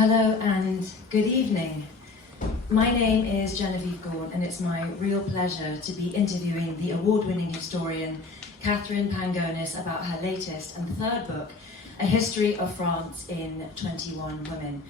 Hello and good evening. My name is Genevieve Gaunt, and it's my real pleasure to be interviewing the award-winning historian Katherine Pangonis about her latest and third book, A History of France in 21 Women.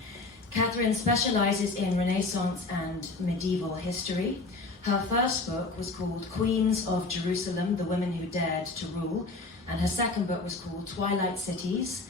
Katherine specializes in Renaissance and medieval history. Her first book was called Queens of Jerusalem, The Women Who Dared to Rule, and her second book was called Twilight Cities,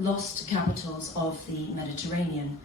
Lost Capitals of the Mediterranean.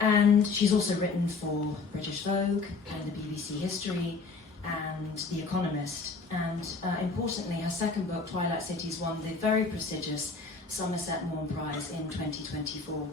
And she's also written for British Vogue and the BBC History and The Economist. And importantly, her second book, Twilight Cities, won the very prestigious Somerset Maugham Prize in 2024.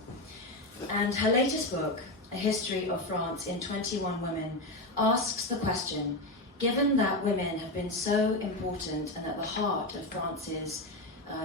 And her latest book, A History of France in 21 Women, asks the question, given that women have been so important and at the heart of France's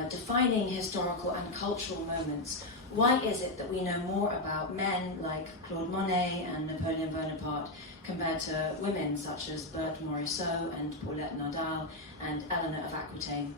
defining historical and cultural moments, why is it that we know more about men like Claude Monet and Napoleon Bonaparte compared to women such as Berthe Morisot and Paulette Nardal and Eleanor of Aquitaine?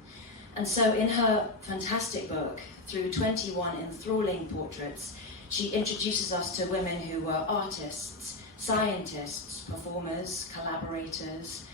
And so in her fantastic book, through 21 enthralling portraits, she introduces us to women who were artists, scientists, performers, collaborators,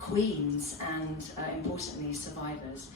queens, and importantly, survivors.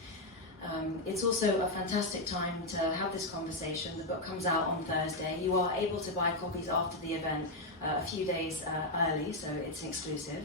It's also a fantastic time to have this conversation. The book comes out on Thursday. You are able to buy copies after the event a few days early, so it's exclusive.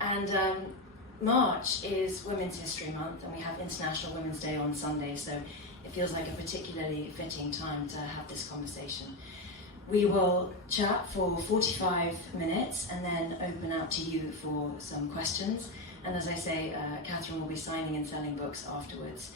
And March is Women's History Month, and we have International Women's Day on Sunday, so it feels like a particularly fitting time to have this conversation. We will chat for 45 minutes and then open out to you for some questions. And as I say, Katherine will be signing and selling books afterwards.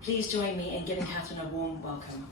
Please join me in giving Katherine a warm welcome.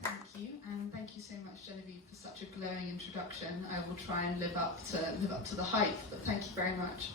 Thank you, and thank you so much, Genevieve, for such a glowing introduction. I will try and live up to the hype, but thank you very much.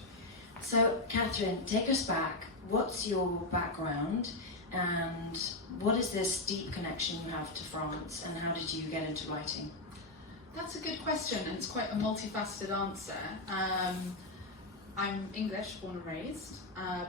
So, Katherine, take us back. What's your background, and what is this deep connection you have to France, and how did you get into writing? That's a good question, and it's quite a multifaceted answer. I'm English, born and raised,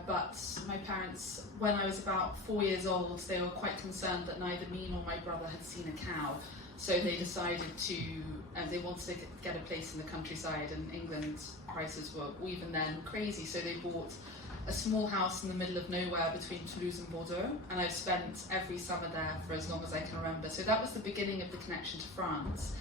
but my parents, when I was about 4 years old, they were quite concerned that neither me nor my brother had seen a cow. So they decided to, they wanted to get a place in the countryside, and England's prices were even then crazy. So they bought a small house in the middle of nowhere between Toulouse and Bordeaux, and I've spent every summer there for as long as I can remember. So that was the beginning of the connection to France.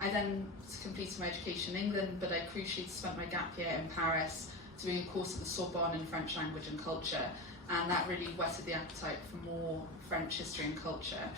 I then completed my education in England, but I crucially spent my gap year in Paris doing a course at the Sorbonne in French language and culture, and that really whetted the appetite for more French history and culture.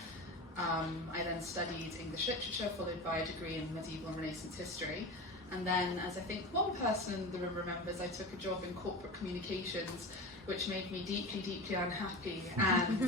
I then studied English literature, followed by a degree in medieval and Renaissance history, and then, as I think one person in the room remembers, I took a job in corporate communications, which made me deeply, deeply unhappy, and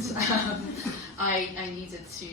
I needed to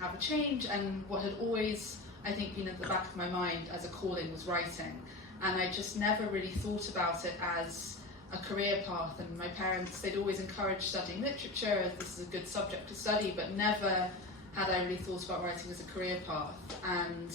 have a change, and what had always, I think, been at the back of my mind as a calling was writing, and I just never really thought about it as a career path. And my parents, they'd always encouraged studying literature, this is a good subject to study, but never had I really thought about writing as a career path. And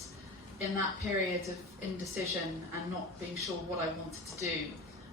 in that period of indecision and not being sure what I wanted to do,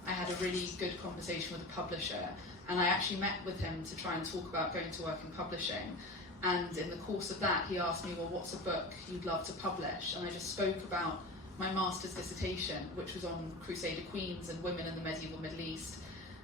I had a really good conversation with a publisher, and I actually met with him to try and talk about going to work in publishing. And in the course of that, he asked me, well, what's a book you'd love to publish? And I just spoke about my master's dissertation, which was on Crusader queens and women in the medieval Middle East.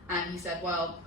And he said, well,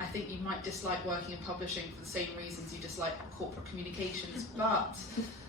I think you might dislike working in publishing for the same reasons you dislike corporate communications, but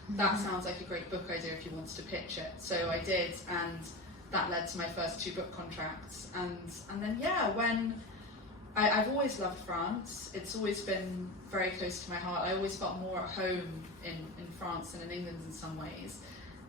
that sounds like a great book idea if you wanted to pitch it. So I did, and that led to my first 2 book contracts. And then, when I've always loved France. It's always been very close to my heart. I always felt more at home in France than in England in some ways.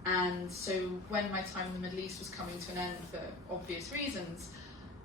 And so when my time in the Middle East was coming to an end for obvious reasons,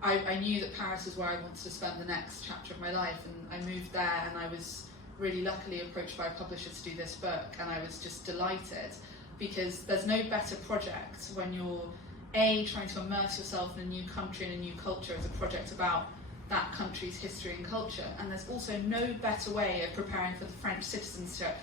I knew that Paris was where I wanted to spend the next chapter of my life, and I moved there, and I was really luckily approached by a publisher to do this book, and I was just delighted, because there's no better project when you're trying to immerse yourself in a new country and a new culture as a project about that country's history and culture, and there's also no better way of preparing for the French citizenship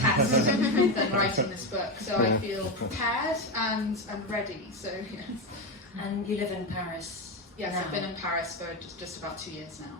test than writing this book. So I feel prepared and ready. So yes. And you live in Paris? Yes, now. I've been in Paris for just about 2 years now.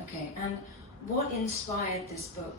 Okay, and what inspired this book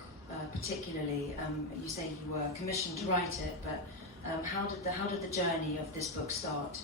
particularly? You say you were commissioned to write it, but how did the journey of this book start?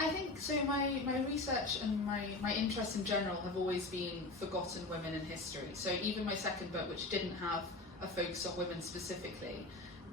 I think so. My research and my interest in general have always been forgotten women in history. So even my second book, which didn't have a focus on women specifically,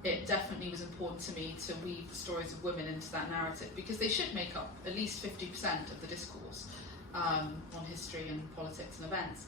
it definitely was important to me to weave the stories of women into that narrative, because they should make up at least 50% of the discourse on history and politics and events.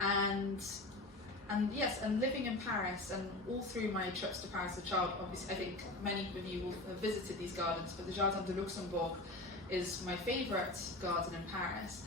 And yes, and living in Paris, and all through my trips to Paris as a child, obviously I think many of you will have visited these gardens, but the Jardin de Luxembourg is my favourite garden in Paris.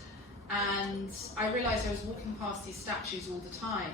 And I realised I was walking past these statues all the time.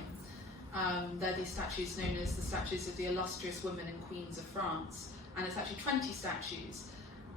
They're these statues known as the statues of the illustrious women and queens of France, and it's actually 20 statues,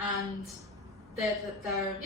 and they're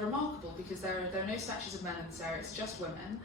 remarkable because there are no statues of men in this area. It's just women,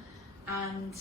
and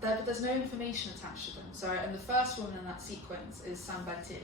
there's no information attached to them. So, and the first woman in that sequence is Sainte Bathilde,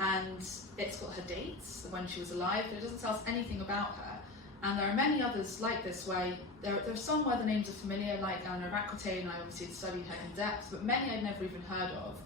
and it's got her dates, when she was alive, but it doesn't tell us anything about her. And there are many others like this where there are some where the names are familiar, like Eleanor of Aquitaine. I obviously had studied her in depth, but many I'd never even heard of.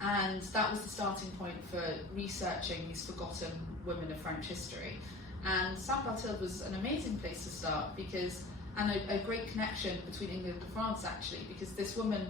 And that was the starting point for researching these forgotten women of French history. And Sainte Bathilde was an amazing place to start, because, and a great connection between England and France actually, because this woman,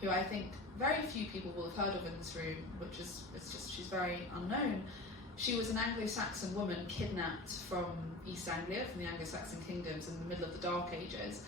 who I think very few people will have heard of in this room, she's very unknown. She was an Anglo-Saxon woman kidnapped from East Anglia, from the Anglo-Saxon kingdoms in the middle of the Dark Ages,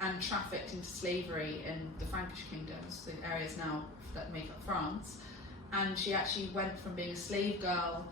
and trafficked into slavery in the Frankish kingdoms, the areas now that make up France. And she actually went from being a slave girl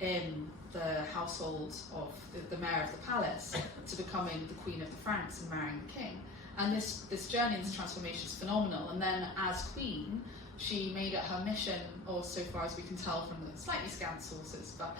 in the household of the mayor of the palace to becoming the queen of the Franks and marrying the king. And this journey and this transformation is phenomenal. And then as queen, she made it her mission, or so far as we can tell from the slightly scant sources, but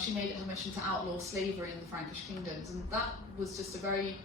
she made it her mission to outlaw slavery in the Frankish kingdoms. And that was just a very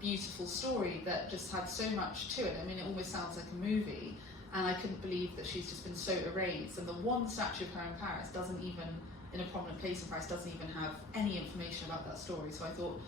beautiful story that just had so much to it. I mean, it almost sounds like a movie, and I couldn't believe that she's just been so erased. And the one statue of her in Paris doesn't even, in a prominent place in Paris, doesn't even have any information about that story. So I thought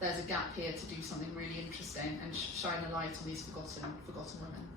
there's a gap here to do something really interesting and shine a light on these forgotten women.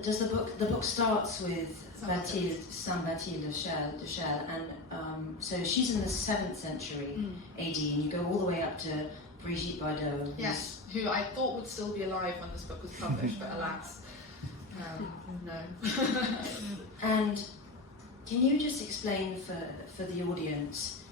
Does the book starts with Sainte Bathilde de Chelles, and so she's in the 7th century AD, and you go all the way up to Brigitte Bardot. Yes, who I thought would still be alive when this book was published, but alas, no. And can you just explain for the audience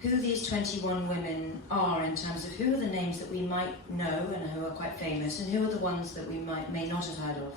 who these 21 women are, in terms of who are the names that we might know and who are quite famous, and who are the ones that we may not have heard of?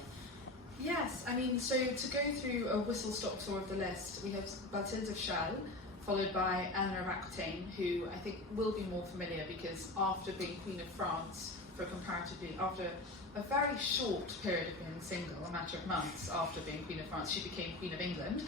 Yes, I mean, so to go through a whistle-stop tour of the list, we have Bathilde of Chelles, followed by Eleanor of Aquitaine, who I think will be more familiar because after being Queen of France after a very short period of being single, a matter of months after being Queen of France, she became Queen of England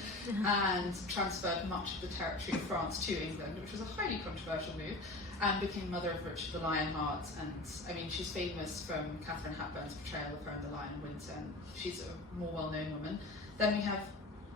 and transferred much of the territory of France to England, which was a highly controversial move, and became mother of Richard the Lionheart. And I mean, she's famous from Catherine Hepburn's portrayal of her in The Lion in Winter, and she's a more well-known woman. Then we have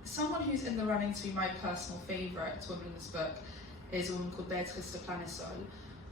someone who's in the running to be my personal favourite woman in this book, is a woman called Beatrice de Planesol,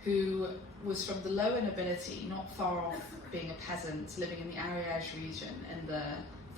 who was from the lower nobility, not far off being a peasant, living in the Ariège region in the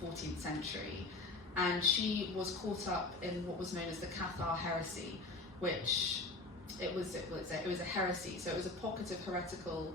14th century. And she was caught up in what was known as the Cathar heresy, which it was a heresy. So it was a pocket of heretical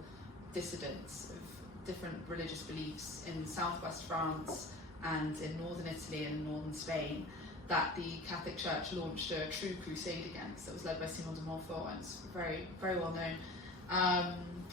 dissidents of different religious beliefs in southwest France and in northern Italy and northern Spain, that the Catholic Church launched a true crusade against, that was led by Simon de Montfort, and it's very, very well known,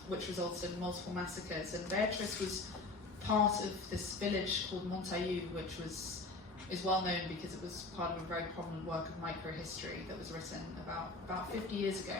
which resulted in multiple massacres. And Beatrice was part of this village called Montaillou, which is well known because it was part of a very prominent work of microhistory that was written about 50 years ago.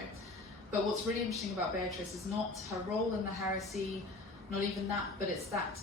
But what's really interesting about Beatrice is not her role in the heresy, not even that, but it's that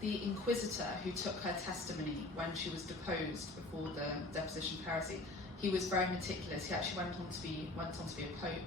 the inquisitor who took her testimony when she was deposed before the deposition of heresy, he was very meticulous. He actually went on to be a pope,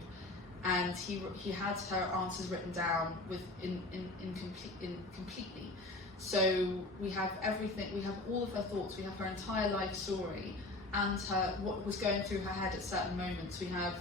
and he had her answers written down completely. So we have everything. We have all of her thoughts. We have her entire life story, and what was going through her head at certain moments. We have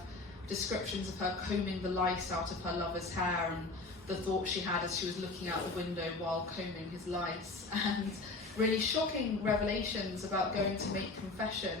descriptions of her combing the lice out of her lover's hair, and the thought she had as she was looking out the window while combing his lice, and really shocking revelations about going to make confession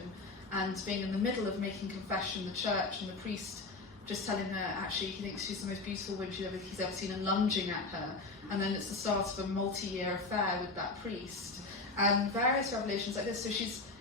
and being in the middle of making confession in the church, and the priest just telling her actually he thinks she's the most beautiful woman he's ever seen, and lunging at her. And then it's the start of a multi-year affair with that priest, and various revelations like this. So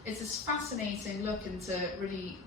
it's this fascinating look into really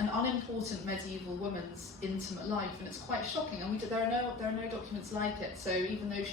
an unimportant medieval woman's intimate life, and it's quite shocking. And there are no documents like it. So even though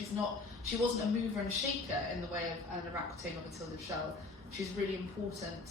she wasn't a mover and shaker in the way of Eleanor of Aquitaine or Mathilde of Chelles, she's really important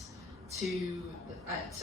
to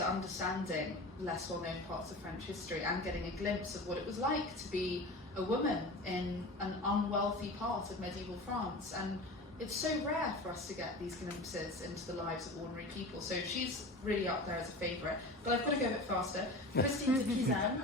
understanding less well-known parts of French history and getting a glimpse of what it was like to be a woman in an unwealthy part of medieval France. And it's so rare for us to get these glimpses into the lives of ordinary people. So she's really up there as a favourite. But I've got to go a bit faster. Christine de Pizan,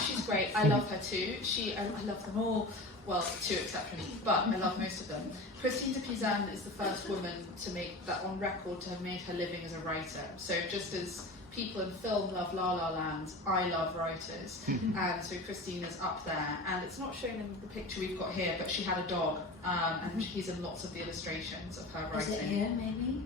she's great. I love her too. I love them all. Well, two exceptions, but I love most of them. Christine de Pizan is the first woman to make that on record to have made her living as a writer. So just as people in film love La La Land, I love writers. And so Christine is up there. And it's not shown in the picture we've got here, but she had a dog. And he's in lots of the illustrations of her writing. Is it here, maybe?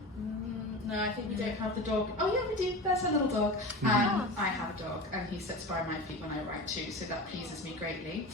No, I think we don't have the dog. Oh yeah, we do. There's her little dog. I have a dog, and he sits by my feet when I write too, so that pleases me greatly.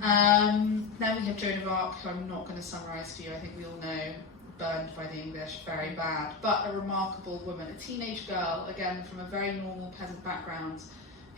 Then we have Joan of Arc, who I'm not going to summarise for you. I think we all know, burned by the English, very bad, but a remarkable woman, a teenage girl, again from a very normal peasant background,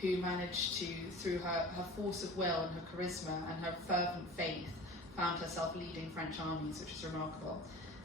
who managed to, through her force of will and her charisma and her fervent faith, found herself leading French armies, which is remarkable.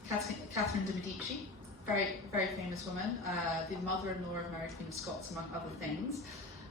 Catherine de Medici, very, very famous woman, the mother-in-law of Mary Queen of Scots, among other things,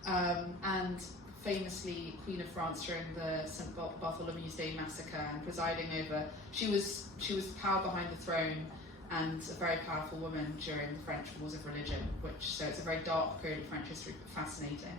and famously Queen of France during the St. Bartholomew's Day massacre, and presiding over. She was the power behind the throne, and a very powerful woman during the French Wars of Religion. So it's a very dark period of French history, but fascinating.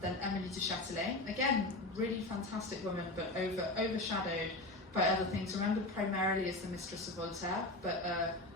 Then Emily de Châtelet, again, really fantastic woman, but overshadowed by other things. Remembered primarily as the mistress of Voltaire, but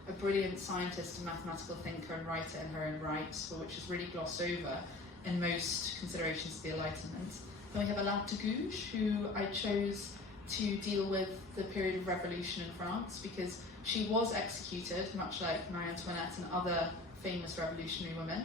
a brilliant scientist and mathematical thinker and writer in her own right, for which is really glossed over in most considerations of the Enlightenment. Then we have Alain de Gouges, who I chose to deal with the period of revolution in France, because she was executed, much like Marie Antoinette and other famous revolutionary women.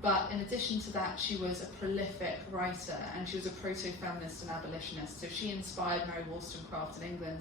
But in addition to that, she was a prolific writer, and she was a proto-feminist and abolitionist. So she inspired Mary Wollstonecraft in England,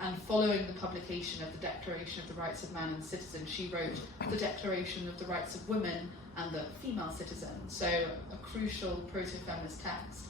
and following the publication of the Declaration of the Rights of Man and Citizen, she wrote the Declaration of the Rights of Women and the Female Citizen. So a crucial proto-feminist text.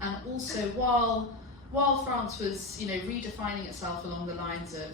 And also, while France was, redefining itself along the lines of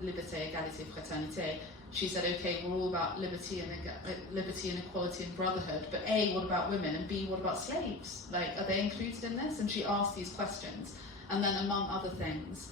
liberté, égalité, fraternité, she said, okay, we're all about liberty and equality and brotherhood, but A, what about women? And B, what about slaves? Are they included in this? And she asked these questions. And then, among other things,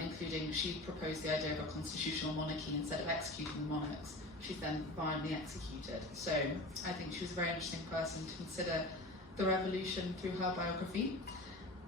including she proposed the idea of a constitutional monarchy instead of executing the monarchs. She's then violently executed. So I think she was a very interesting person to consider the revolution through her biography.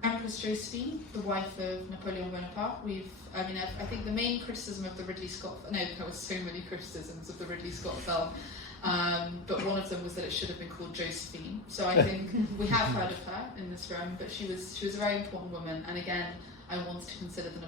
Empress Josephine, the wife of Napoleon Bonaparte. I think the main criticism of the Ridley Scott, there was so many criticisms of the Ridley Scott film, but one of them was that it should have been called Josephine. So I think we have heard of her in this room, but she was a very important woman. And again, I wanted to consider the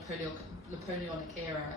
Napoleonic era,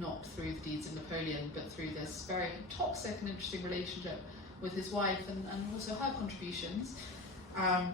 not through the deeds of Napoleon, but through this very toxic and interesting relationship with his wife, and also her contributions.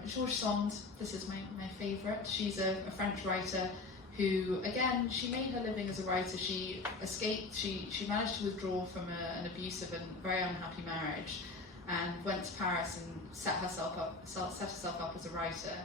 George Sand, this is my favourite. She's a French writer who, again, she made her living as a writer. She escaped, she managed to withdraw from an abusive and very unhappy marriage, and went to Paris and set herself up as a writer,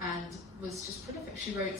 and was just prolific. She wrote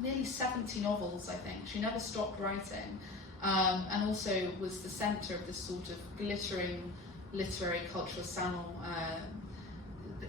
nearly 70 novels, I think. She never stopped writing, and also was the centre of this sort of glittering literary cultural salon.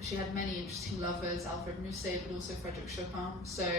She had many interesting lovers, Alfred Musset, but also Frédéric Chopin. So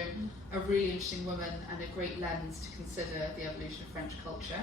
a really interesting woman, and a great lens to consider the evolution of French culture.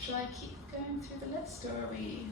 Shall I keep going through the list, or are we?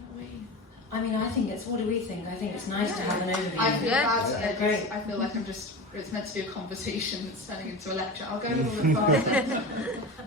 I think what do we think? I think it's nice to have an overview. I feel great. I feel like it's meant to be a conversation, it's turning into a lecture. I'll go a little bit faster.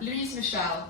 Louise Michel.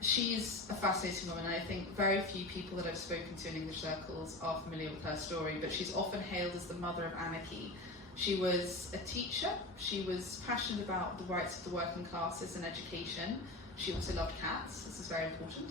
she's a fascinating woman, and I think very few people that I've spoken to in English circles are familiar with her story, but she's often hailed as the mother of anarchy. She was a teacher, she was passionate about the rights of the working classes and education. She also loved cats, this is very important.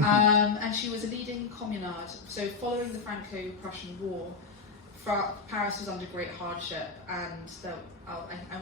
And she was a leading communard. So following the Franco-Prussian War, Paris was under great hardship, and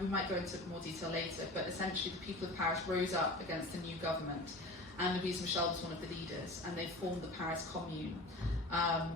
we might go into more detail later, but essentially the people of Paris rose up against the new government, and Louise Michel was one of the leaders, and they formed the Paris Commune, and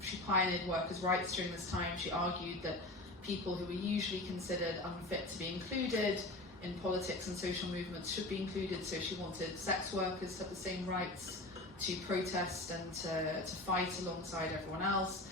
she pioneered workers' rights during this time. She argued that people who were usually considered unfit to be included in politics and social movements should be included, so she wanted sex workers to have the same rights to protest and to fight alongside everyone else.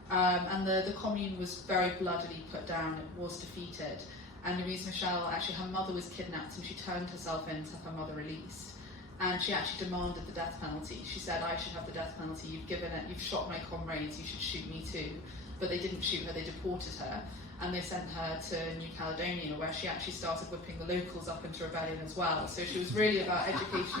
And the commune was very bloodily put down, it was defeated. And Louise Michel, actually her mother was kidnapped and she turned herself in to have her mother released. And she actually demanded the death penalty. She said, I should have the death penalty, you've shot my comrades, you should shoot me too. But they didn't shoot her, they deported her. And they sent her to New Caledonia, where she actually started whipping the locals up into rebellion as well. So she was really about education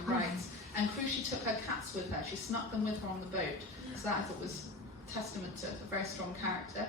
and rights. And crucially took her cats with her, she snuck them with her on the boat. So that I thought was testament to a very strong character.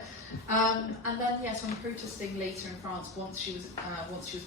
And then, yes, when protesting later in France, once she was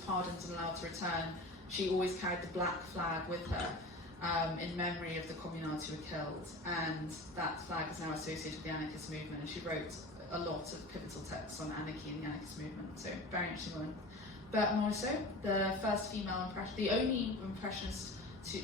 pardoned and allowed to return, she always carried the black flag with her in memory of the communards who were killed. And that flag is now associated with the anarchist movement, and she wrote a lot of pivotal texts on anarchy and the anarchist movement. So, very interesting woman. Berthe Morisot, the first the only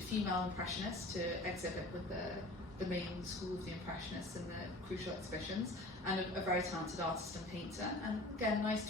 female impressionist to exhibit with the main school of the Impressionists in the crucial exhibitions, and a very talented artist and painter. And again, nice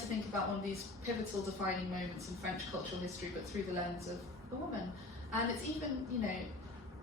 to think about one of these pivotal defining moments in French cultural history, but through the lens of a woman. And it's even,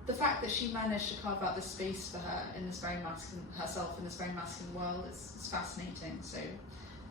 the fact that she managed to carve out this space for her in this very masculine world is fascinating. So,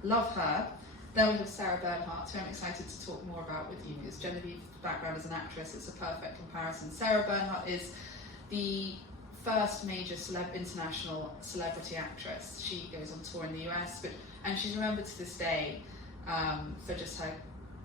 love her. Then we have Sarah Bernhardt, who I'm excited to talk more about with you, because Genevieve's background as an actress, it's a perfect comparison. Sarah Bernhardt is the first major international celebrity actress. She goes on tour in the US, and she's remembered to this day for just her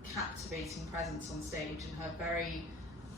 captivating presence on stage and her very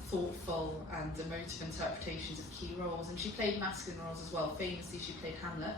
thoughtful and emotive interpretations of key roles. And she played masculine roles as well. Famously, she played Hamlet.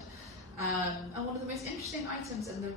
And one of the most interesting items in the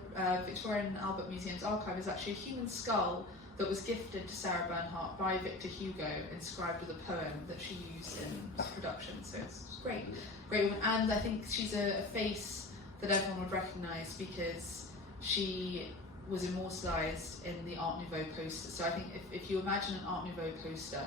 Victorian Albert Museum's archive is actually a human skull that was gifted to Sarah Bernhardt by Victor Hugo, inscribed with a poem that she used in his production. So it's great woman. And I think she's a face that everyone would recognise because she was immortalised in the Art Nouveau poster. So I think if you imagine an Art Nouveau poster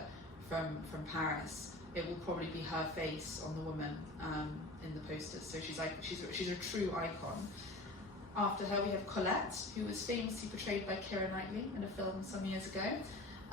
from Paris, it will probably be her face on the woman in the posters. So she's a true icon. After her we have Colette, who was famously portrayed by Keira Knightley in a film some years ago.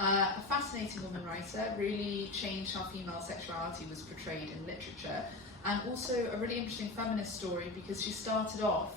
A fascinating woman writer, really changed how female sexuality was portrayed in literature, and also a really interesting feminist story because she started off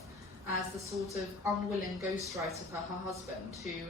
as the sort of unwilling ghostwriter for her husband, who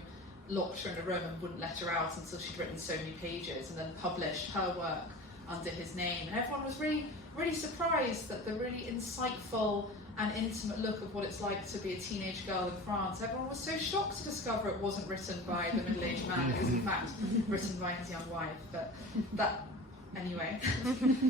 locked her in a room and wouldn't let her out until she'd written so many pages, and then published her work under his name. And everyone was really, really surprised that the really insightful and intimate look of what it's like to be a teenage girl in France. Everyone was so shocked to discover it wasn't written by the middle-aged man. It was in fact written by his young wife. But that, anyway,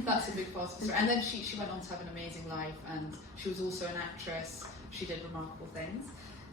that's a big part of the story. And then she went on to have an amazing life, and she was also an actress. She did remarkable things.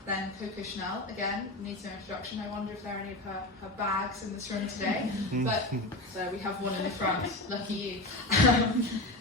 Then Coco Chanel, again, needs no introduction. I wonder if there are any of her bags in this room today. But so we have one in the front, lucky you.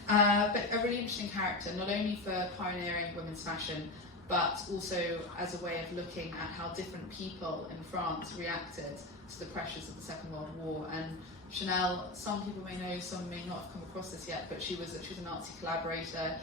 But a really interesting character, not only for pioneering women's fashion, but also as a way of looking at how different people in France reacted to the pressures of the Second World War. And Chanel, some people may know, some may not have come across this yet, but she was a Nazi collaborator.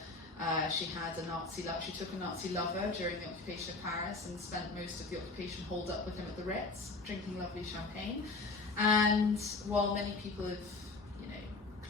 She took a Nazi lover during the occupation of Paris and spent most of the occupation holed up with him at the Ritz, drinking lovely champagne. And while many people have,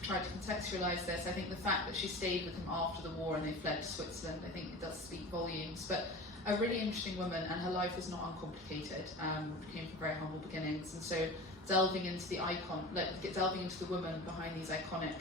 tried to contextualise this, I think the fact that she stayed with him after the war and they fled to Switzerland, I think it does speak volumes. But a really interesting woman, and her life was not uncomplicated. Came from very humble beginnings, and so delving into the woman behind this iconic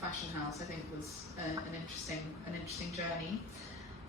fashion house, I think was an interesting journey.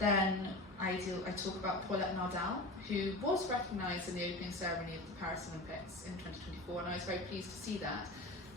Then I talk about Paulette Nardal, who was recognised in the opening ceremony of the Paris Olympics in 2024, and I was very pleased to see that.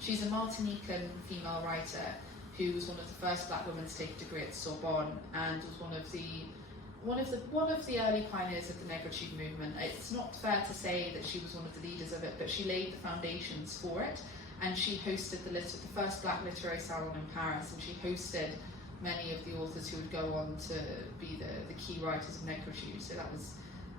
She's a Martinican female writer who was one of the first black women to take a degree at the Sorbonne, and was one of the early pioneers of the negritude movement. It's not fair to say that she was one of the leaders of it, but she laid the foundations for it, and she hosted the first black literary salon in Paris, and she hosted many of the authors who would go on to be the key writers of negritude. So that was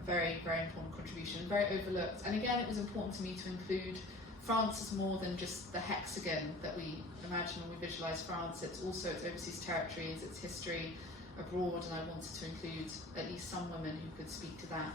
a very, very important contribution, very overlooked. And again, it was important to me to include France as more than just the hexagon that we imagine when we visualise France. It's also its overseas territories, its history abroad, and I wanted to include at least some women who could speak to that.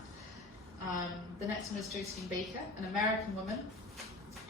The next one is Josephine Baker, an American woman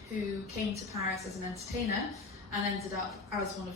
who came to Paris as an entertainer and ended up as one of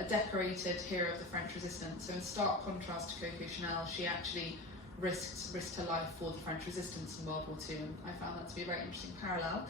a decorated hero of the French resistance. So in stark contrast to Coco Chanel, she actually risked her life for the French resistance in World War II, and I found that to be a very interesting parallel.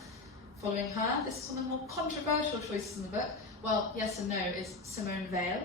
Following her, this is one of the more controversial choices in the book, well, yes and no, is Simone Weil.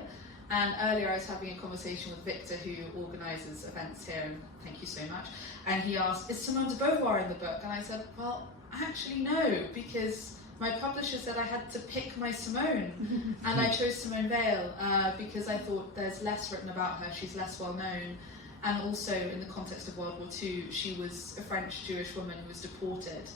And earlier I was having a conversation with Victor, who organises events here, and thank you so much, and he asked, is Simone de Beauvoir in the book? And I said, well, actually no, because my publisher said I had to pick my Simone, and I chose Simone Weil because I thought there's less written about her, she's less well known, and also in the context of World War II, she was a French Jewish woman who was deported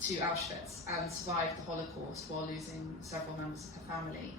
to Auschwitz and survived the Holocaust while losing several members of her family,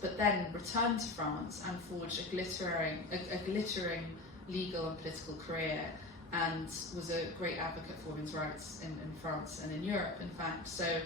but then returned to France and forged a glittering legal and political career, and was a great advocate for women's rights in France and in Europe, in fact. So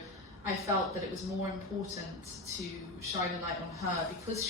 I felt that it was more important to shine a light on her because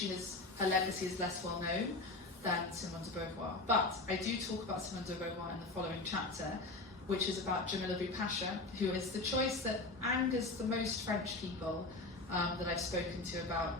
her legacy is less well known than Simone de Beauvoir. But I do talk about Simone de Beauvoir in the following chapter, which is about Genevieve Gaunt, who is the choice that angers the most French people that I've spoken to about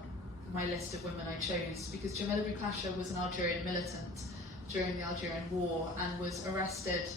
my list of women I chose, because Genevieve Gaunt was an Algerian militant during the Algerian War and was arrested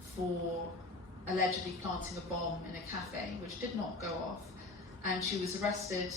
for allegedly planting a bomb in a cafe, which did not go off, and she was arrested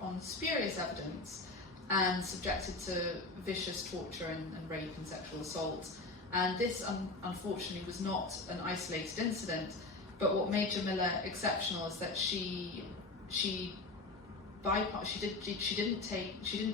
on spurious evidence and subjected to vicious torture and rape and sexual assault. And this, unfortunately, was not an isolated incident, but what made Jamila exceptional is that she didn't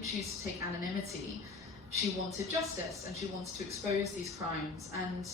choose to take anonymity. She wanted justice, and she wanted to expose these crimes, and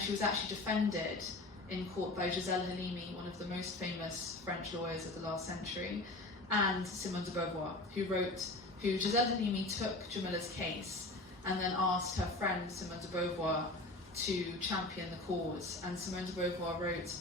she was actually defended in court by Gisèle Halimi, one of the most famous French lawyers of the last century, and Simone de Beauvoir, who Gisèle Halimi took Jamila's case and then asked her friend Simone de Beauvoir to champion the cause. And Simone de Beauvoir wrote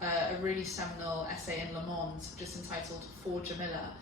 a really seminal essay in Le Monde, just entitled For Jamila,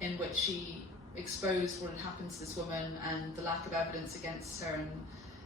in which she exposed what had happened to this woman and the lack of evidence against her. And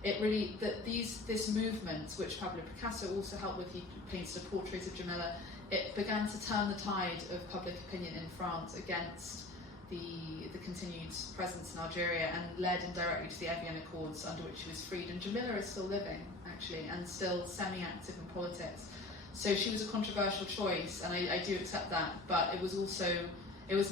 it really, this movement, which Pablo Picasso also helped with, he painted a portrait of Jamila, it began to turn the tide of public opinion in France against the continued presence in Algeria, and led indirectly to the Evian Accords, under which she was freed. And Jamila is still living, actually, and still semi-active in politics. So she was a controversial choice, and I do accept that, but it was also, it was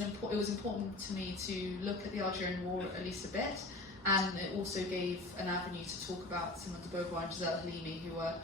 important to me to look at the Algerian War at least a bit, and it also gave an avenue to talk about Simone de Beauvoir and Gisèle Halimi, who were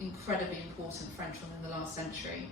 incredibly important French women in the last century.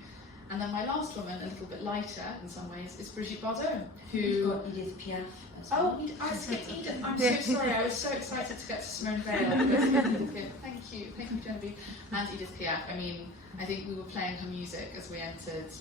And then my last woman, a little bit lighter in some ways, is Brigitte Bardot, who... You've got Edith Piaf as well. Oh, I skipped Edith. I'm so sorry. I was so excited to get to Simone Weil. Thank you, Genevieve. And Edith Piaf. I mean, I think we were playing her music as we entered,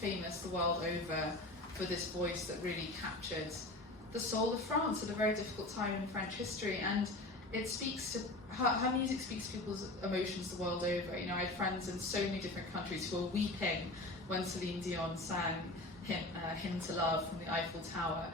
famous the world over for this voice that really captured the soul of France at a very difficult time in French history. And it speaks to... Her music speaks to people's emotions the world over. You know, I had friends in so many different countries who were weeping when Celine Dion sang Hymn to Love from the Eiffel Tower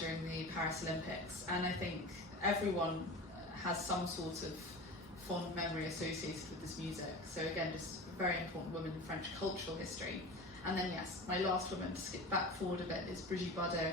during the Paris Olympics. And I think everyone has some sort of fond memory associated with this music. So again, just a very important woman in French cultural history. And then yes, my last woman, to skip back forward a bit, is Brigitte Bardot,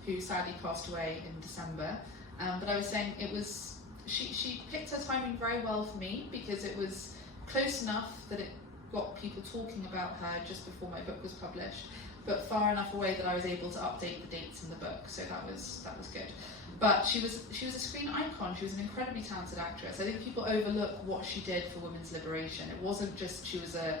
who sadly passed away in December. But I was saying it was... She picked her timing very well for me, because it was close enough that it got people talking about her just before my book was published, but far enough away that I was able to update the dates in the book, so that was good. But she was a screen icon. She was an incredibly talented actress. I think people overlook what she did for women's liberation. It wasn't just she was a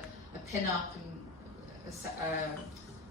pin-up and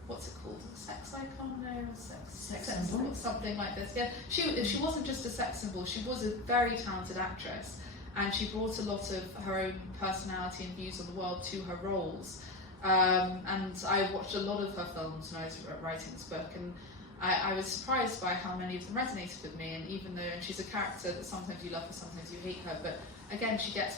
what's it called? A sex icon? No, sex symbol, something like this. Yeah, she wasn't just a sex symbol. She was a very talented actress, and she brought a lot of her own personality and views on the world to her roles. And I watched a lot of her films when I was writing this book, and I was surprised by how many of them resonated with me. And even though, and she's a character that sometimes you love her, sometimes you hate her, but again, she gets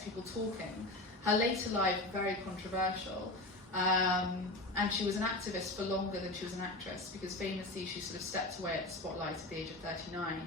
people talking. Her later life, very controversial, and she was an activist for longer than she was an actress, because famously she sort of stepped away at the spotlight at the age of 39,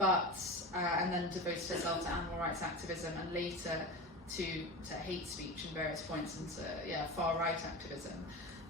and then devoted herself to animal rights activism, and later to hate speech in various points, and to far-right activism.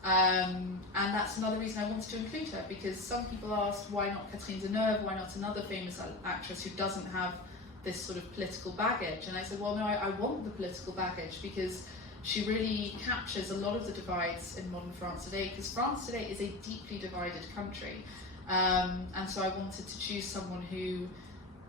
And that's another reason I wanted to include her, because some people asked, why not Catherine Deneuve, why not another famous actress who doesn't have this sort of political baggage? And I said, well, no, I want the political baggage, because she really captures a lot of the divides in modern France today, because France today is a deeply divided country. And so I wanted to choose someone who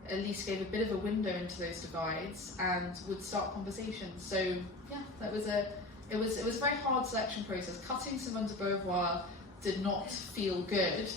at least gave a bit of a window into those divides and would start conversations. So yeah, it was a very hard selection process. Cutting Simone de Beauvoir did not feel good.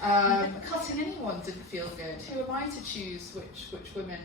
Cutting anyone didn't feel good. Who am I to choose which women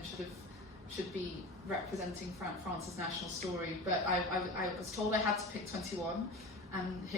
should be representing France's national story? But I was told I had to pick 21, and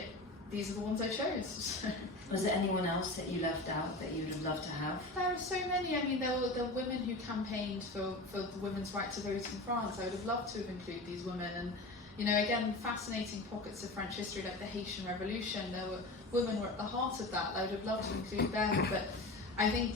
these are the ones I chose. Was there anyone else that you left out that you'd have loved to have? There are so many. I mean, there were women who campaigned for the women's right to vote in France. I would have loved to have included these women. And, you know, again, fascinating pockets of French history, like the Haitian Revolution. Women were at the heart of that. I would have loved to include them. But I think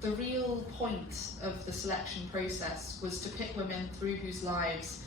the real point of the selection process was to pick women through whose lives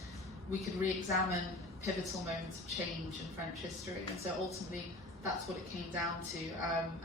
we could re-examine pivotal moments of change in French history. And so ultimately, that's what it came down to.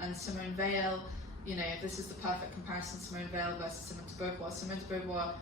And Simone Weil, you know, this is the perfect comparison, Simone Weil versus Simone de Beauvoir. Simone de Beauvoir,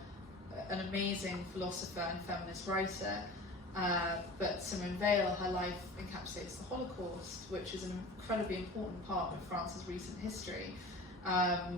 an amazing philosopher and feminist writer, but Simone Weil, her life encapsulates the Holocaust, which is an incredibly important part of France's recent history.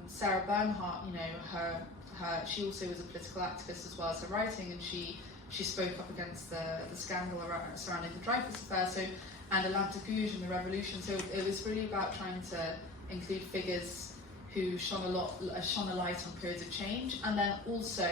Sarah Bernhardt, you know, she also was a political activist as well as her writing, and she spoke up against the scandal surrounding the Dreyfus affair, and Eleanor of Aquitaine and the revolution. So it was really about trying to include figures who shone a light on periods of change, and then also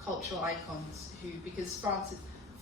cultural icons because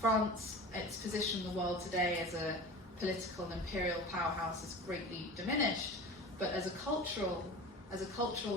France, its position in the world today as a political and imperial powerhouse is greatly diminished, but as a cultural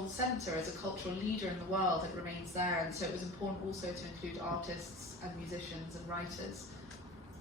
centre, as a cultural leader in the world, it remains there. And so it was important also to include artists and musicians and writers.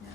Yeah.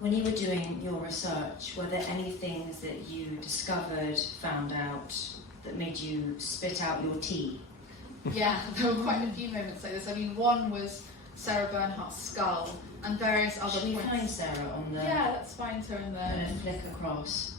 When you were doing your research, were there any things that you discovered, found out, that made you spit out your tea? Yeah, there were quite a few moments like this. I mean, one was Sarah Bernhardt's skull, and various other points. Should we points. find Sarah on the... Yeah, let's find her in there. And flick across.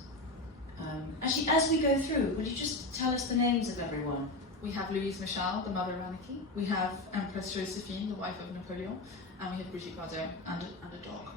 Actually, as we go through, will you just tell us the names of everyone? We have Louise Michel, the mother of anarchy. We have Empress Josephine, the wife of Napoleon. And we have Brigitte Bardot and a dog.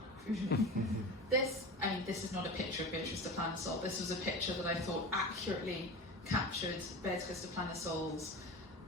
This is not a picture of Beatrice de Planasol. This was a picture that I thought accurately captured Beatrice de Planasol's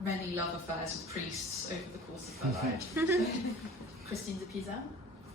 many love affairs with priests over the course of her life. Christine de Pizan,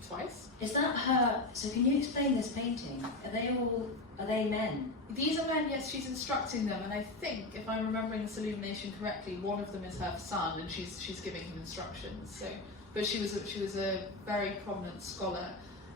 twice. Is that her? So can you explain this painting? Are they men? These are men, yes, she's instructing them, and I think, if I'm remembering this illumination correctly, one of them is her son, and she's giving him instructions. So, but she was a very prominent scholar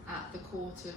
at the court of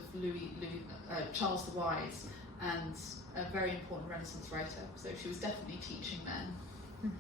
Charles the Wise, and a very important Renaissance writer. So she was definitely teaching men.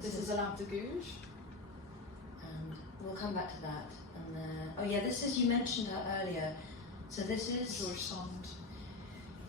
This is a lampe de gouge. And we'll come back to that. And this is, you mentioned her earlier. So this is Georges Sand.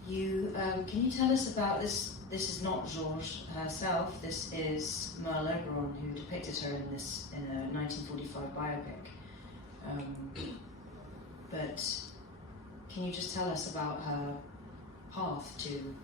Can you tell us about this? This is not Georges herself. This is Merle Oberon, who depicted her in a 1945 biopic. But can you just tell us about her path to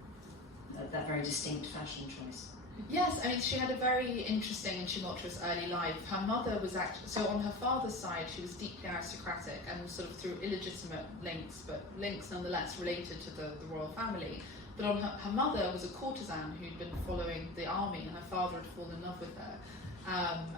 that very distinct fashion choice? Yes, I mean, she had a very interesting and tumultuous early life. Her mother was actually, so on her father's side, she was deeply aristocratic and sort of through illegitimate links, but links nonetheless related to the royal family. But on her mother was a courtesan who'd been following the army, and her father had fallen in love with her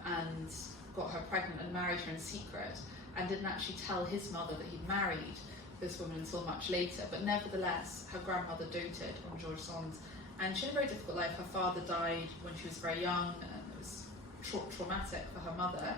and got her pregnant and married her in secret, and didn't actually tell his mother that he'd married this woman until much later. But nevertheless, her grandmother doted on George Sand. And she had a very difficult life. Her father died when she was very young, and it was traumatic for her mother.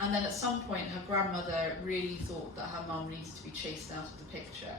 And then at some point, her grandmother really thought that her mum needed to be chased out of the picture.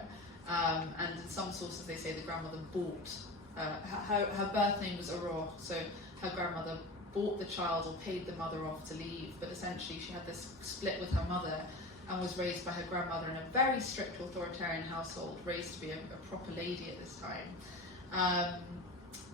And in some sources, they say the grandmother bought, her birth name was Aurore, so her grandmother bought the child or paid the mother off to leave. But essentially, she had this split with her mother and was raised by her grandmother in a very strict authoritarian household, raised to be a proper lady at this time.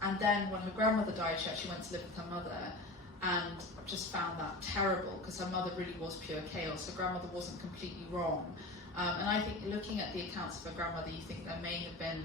And then when her grandmother died, she actually went to live with her mother and just found that terrible, because her mother really was pure chaos. Her grandmother wasn't completely wrong. And I think looking at the accounts of her grandmother, you think there may have been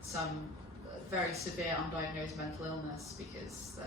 some very severe undiagnosed mental illness, because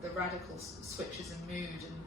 the radical switches in mood and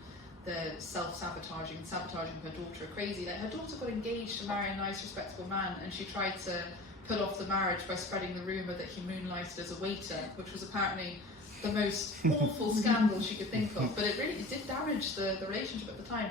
the self-sabotaging and sabotaging of her daughter are crazy. Like, her daughter got engaged to marry a nice, respectable man, and she tried to put off the marriage by spreading the rumour that he moonlighted as a waiter, which was apparently the most awful scandal she could think of. But it did damage the relationship at the time.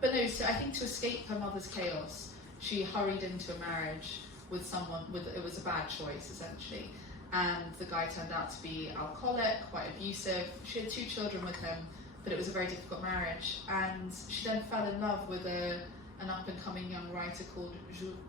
But no, so I think to escape her mother's chaos, she hurried into a marriage with someone, it was a bad choice, essentially. And the guy turned out to be alcoholic, quite abusive. She had 2 children with him, but it was a very difficult marriage. And she then fell in love with an up-and-coming young writer called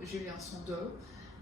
Julien Sandeau.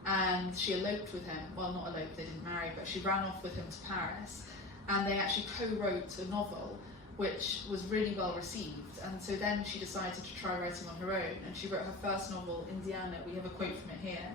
And she eloped with him. Well, not eloped, they didn't marry, but she ran off with him to Paris. And they actually co-wrote a novel, which was really well received. And so then she decided to try writing on her own. And she wrote her first novel, Indiana. We have a quote from it here,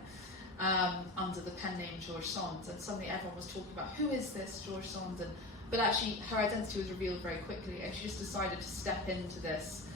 under the pen name George Sand. And suddenly everyone was talking about, who is this George Sand? But actually her identity was revealed very quickly, and she just decided to step into this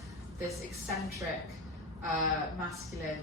eccentric, masculine,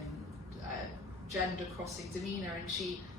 gender-crossing demeanour. And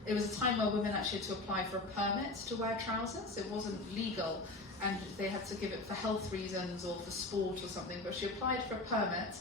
it was a time where women actually had to apply for a permit to wear trousers. It wasn't legal, and they had to give it for health reasons or for sport or something. But she applied for a permit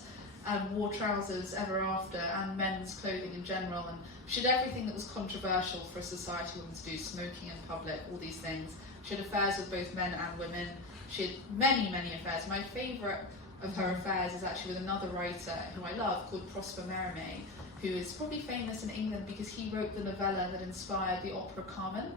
and wore trousers ever after, and men's clothing in general. And she did everything that was controversial for a society woman to do: smoking in public, all these things. She had affairs with both men and women. She had many, many affairs. My favourite of her affairs is actually with another writer who I love, called Prosper Mérimée, who is probably famous in England because he wrote the novella that inspired the opera Carmen.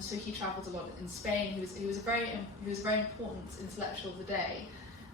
So he travelled a lot in Spain. He was a very important intellectual of the day,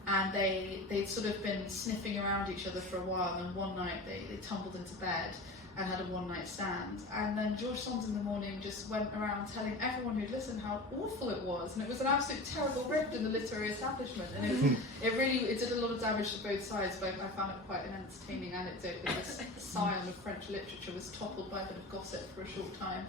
and they'd sort of been sniffing around each other for a while. And one night they tumbled into bed and had a one-night stand. And then George Sand in the morning just went around telling everyone who'd listened how awful it was, and it was an absolute terrible rift in the literary establishment. And it did a lot of damage to both sides. But I found it quite an entertaining anecdote that this scion of French literature was toppled by a bit of gossip for a short time.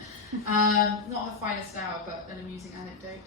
Not her finest hour, but an amusing anecdote.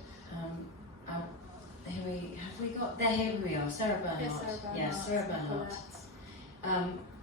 Here we are, Sarah Bernhardt. Yes, Sarah Bernhardt.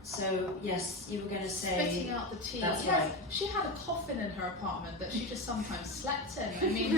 So, yes, you were going to say... Spitting out the tea. That's yes, right. She had a coffin in her apartment that she just sometimes slept in. I mean,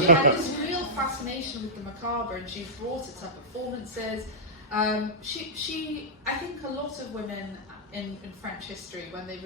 she had this real fascination with the macabre, and she brought it to her performances. I think a lot of women in French history, when they've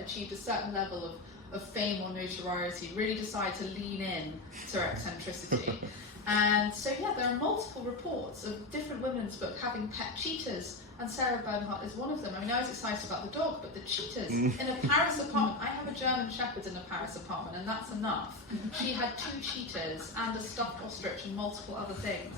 achieved a certain level of fame or notoriety, really decide to lean in to her eccentricity. And so, yeah, there are multiple reports of different women's books having pet cheetahs, and Sarah Bernhardt is one of them. I mean, I was excited about the dog, but the cheetahs in a Paris apartment. I have a German Shepherd in a Paris apartment, and that's enough. She had 2 cheetahs and a stuffed ostrich and multiple other things.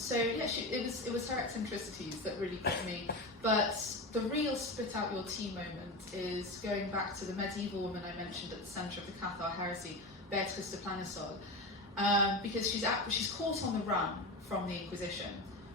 So yeah, it was her eccentricities that really got me. But the real spit out your tea moment is going back to the medieval woman I mentioned at the centre of the Cathar heresy, Berthe de Pizan, because she's caught on the run from the Inquisition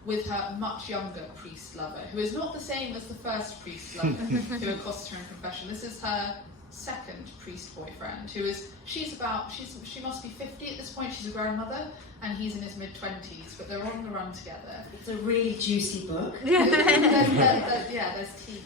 with her much younger priest lover, who is not the same as the first priest lover who accosted her in confession. This is her second priest boyfriend, she must be 50 at this point, she's a grandmother, and he's in his mid-20s, but they're on the run together. It's a really juicy book. Yeah, there's tea.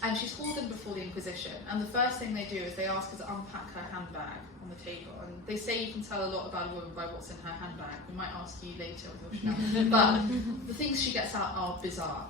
And she's hauled in before the Inquisition, and the first thing they do is they ask her to unpack her handbag on the table, and they say you can tell a lot about a woman by what's in her handbag. We might ask you later with your Chanel. But the things she gets out are bizarre.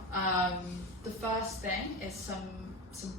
The first thing is some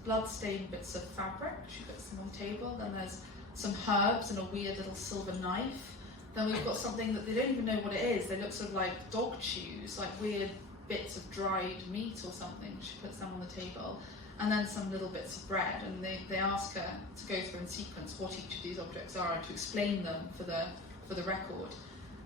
blood-stained bits of fabric. She puts them on the table. Then there's some herbs and a weird little silver knife. Then we've got something that they don't even know what it is. They look sort of like dog chews, like weird bits of dried meat or something. She puts them on the table. And then some little bits of bread. And they ask her to go through in sequence what each of these objects are and to explain them for the record.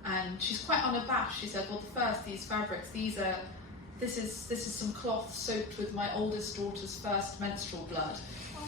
And she's quite unabashed. She said, well, the first, these fabrics, this is some cloth soaked with my oldest daughter's first menstrual blood,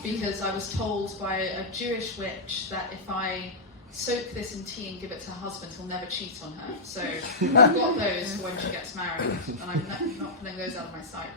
because I was told by a Jewish witch that if I soak this in tea and give it to her husband, he'll never cheat on her. So I've got those for when she gets married, and I'm not pulling those out of my sight.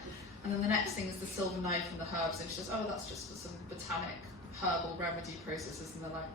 And then the next thing is the silver knife and the herbs, and she says, oh, that's just for some botanic herbal remedy processes, and they're like,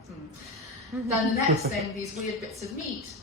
Then the next thing, these weird bits of meat.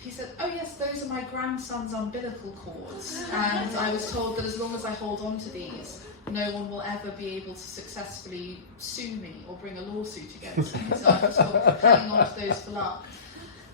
He said, oh yes, those are my grandson's umbilical cords, and I was told that as long as I hold on to these, no one will ever be able to successfully sue me or bring a lawsuit against me. So I'm sort of hanging on to those for luck.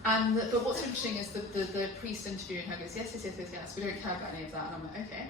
But what's interesting is the priest interviewing her goes, yes, we don't care about any of that. And I'm like, okay.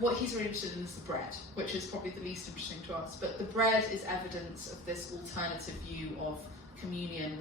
What he's really interested in is the bread, which is probably the least interesting to us. But the bread is evidence of this alternative view of communion.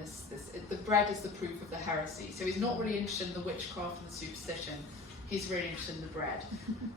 The bread is the proof of the heresy. So he's not really interested in the witchcraft and the superstition. He's really interested in the bread.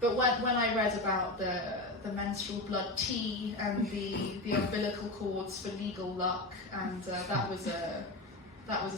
But when I read about the menstrual blood tea and the umbilical cords for legal luck, and that was a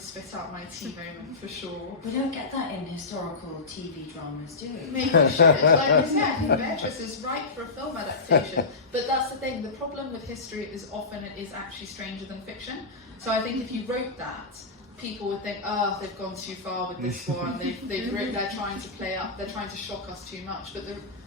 spit out my tea moment for sure. We don't get that in historical TV dramas, do we? Maybe we should. Like you said, Beatrice is right for a film adaptation. But that's the thing. The problem with history is often it is actually stranger than fiction. So I think if you wrote that, people would think, oh, they've gone too far with this one. They're trying to play up. They're trying to shock us too much. But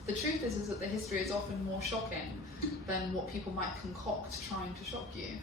the truth is that the history is often more shocking than what people might concoct trying to shock you.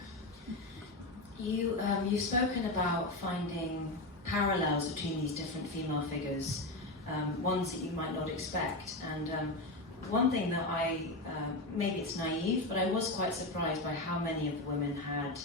You've spoken about finding parallels between these different female figures, ones that you might not expect. And one thing that maybe it's naive, but I was quite surprised by how many of the women had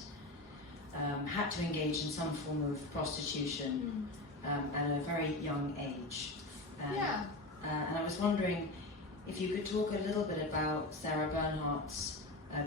to engage in some form of prostitution at a very young age. And I was wondering if you could talk a little bit about Sarah Bernhardt's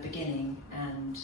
beginning and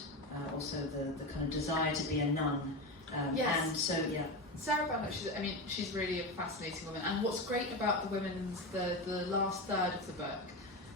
also the kind of desire to be a nun. Yes. And so, yeah. Sarah Bernhardt, she's really a fascinating woman. And what's great about the women, the last third of the book,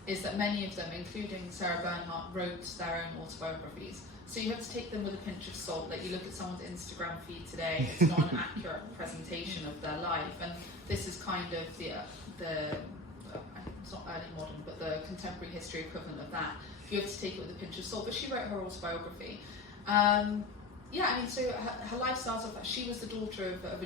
is that many of them, including Sarah Bernhardt, wrote their own autobiographies. So you have to take them with a pinch of salt. Like you look at someone's Instagram feed today, it's not an accurate presentation of their life. And this is kind of it's not early modern, but the contemporary history equivalent of that. You have to take it with a pinch of salt. But she wrote her autobiography. So her life starts off. She was the daughter of a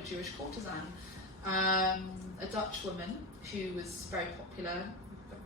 Jewish courtesan, a Dutch woman who was very popular,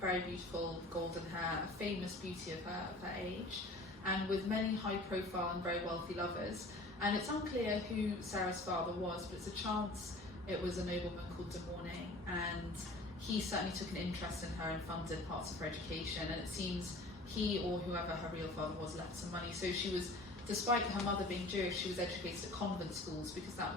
very beautiful, golden hair, a famous beauty of her age, and with many high-profile and very wealthy lovers. And it's unclear who Sarah's father was, but it's a chance it was a nobleman called de Mornay, and he certainly took an interest in her and funded parts of her education. And it seems he or whoever her real father was left some money. So she was, despite her mother being Jewish, she was educated at convent schools because that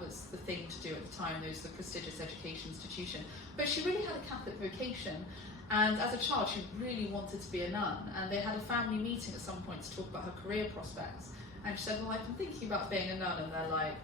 was the thing to do at the time. Those were the prestigious education institution. But she really had a Catholic vocation. And as a child, she really wanted to be a nun. And they had a family meeting at some point to talk about her career prospects. And she said, well, I've been thinking about being a nun. And they're like,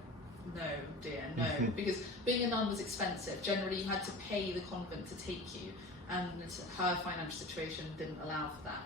no, dear, no. Because being a nun was expensive. Generally, you had to pay the convent to take you. And her financial situation didn't allow for that.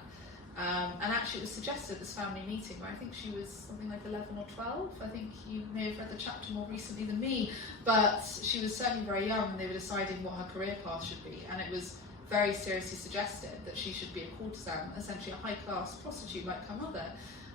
And actually it was suggested at this family meeting where I think she was something like 11 or 12. I think you may have read the chapter more recently than me. But she was certainly very young and they were deciding what her career path should be. And it was very seriously suggested that she should be a courtesan, essentially a high-class prostitute like her mother.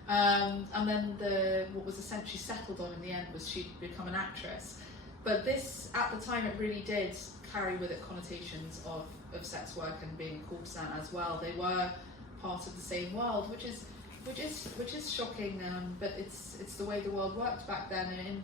And then what was essentially settled on in the end was she'd become an actress. But this, at the time, it really did carry with it connotations of sex work and being a courtesan as well. They were part of the same world, which is which is shocking, but it's the way the world worked back then. And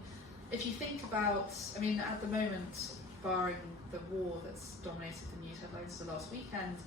if you think about, I mean, at the moment, barring the war that's dominated the news headlines the last weekend,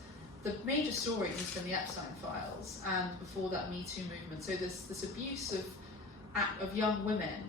the major story has been the Epstein files, and before that, Me Too movement. So this abuse of young women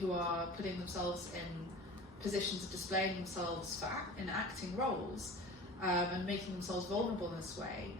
who are putting themselves in positions of displaying themselves in acting roles, and making themselves vulnerable in this way,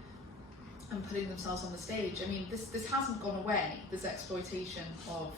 and putting themselves on the stage. I mean, this hasn't gone away, this exploitation of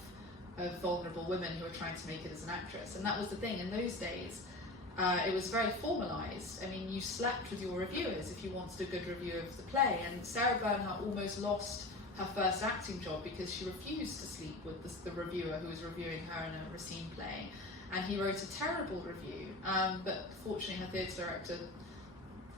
vulnerable women who are trying to make it as an actress. And that was the thing. In those days, it was very formalised. I mean, you slept with your reviewers if you wanted a good review of the play. And Sarah Bernhardt almost lost her first acting job because she refused to sleep with the reviewer who was reviewing her in a Racine play. And he wrote a terrible review, but fortunately her theatre director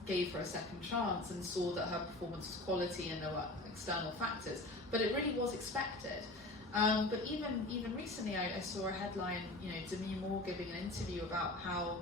gave her a second chance and saw that her performance was quality and there were external factors. But it really was expected. But even recently, I saw a headline, Demi Moore giving an interview about how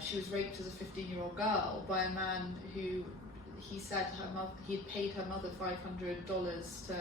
she was raped as a 15-year-old girl by a man who he said he had paid her mother $500 to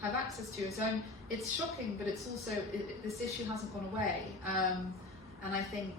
have access to. So it's shocking, but it's also this issue hasn't gone away. And I think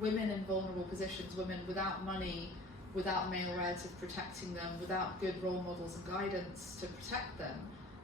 women in vulnerable positions, women without money, without male relative protecting them, without good role models and guidance to protect them,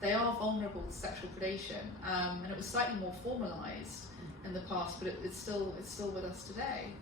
they are vulnerable to sexual predation, and it was slightly more formalised in the past, but it's still with us today.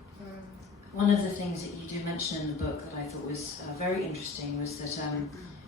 One of the things that you do mention in the book that I thought was very interesting was that,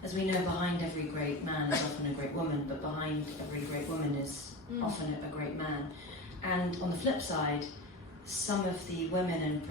as we know, behind every great man is often a great woman, but behind every great woman is often a great man. And on the flip side, some of the women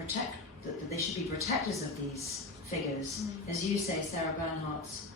that they should be protectors of these figures. As you say, Sarah Bernhardt's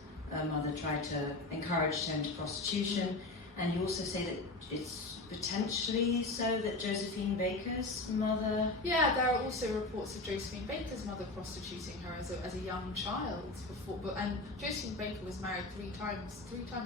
mother tried to encourage her into prostitution, and you also say that it's potentially so that Josephine Baker's mother... Yeah, there are also reports of Josephine Baker's mother prostituting her as a young child before, and Josephine Baker was married three times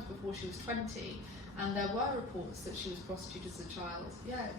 before she was 20, and there were reports that she was prostituted as a child. Yeah,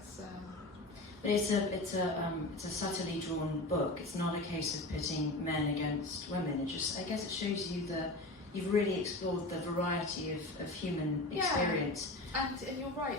it's a subtly drawn book. It's not a case of pitting men against women. I guess it shows you that you've really explored the variety of human experience. And you're right.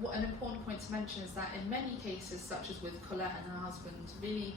What an important point to mention is that in many cases, such as with Colette and her husband, really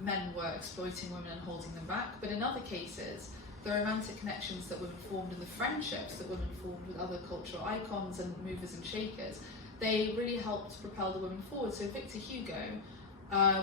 men were exploiting women and holding them back. But in other cases, the romantic connections that women formed and the friendships that women formed with other cultural icons and movers and shakers, they really helped propel the women forward. So Victor Hugo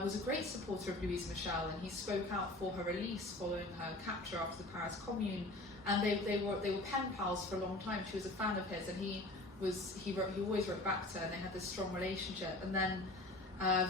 was a great supporter of Louise Michel, and he spoke out for her release following her capture after the Paris Commune. And they were pen pals for a long time. She was a fan of his, and he always wrote back to her, and they had this strong relationship. And then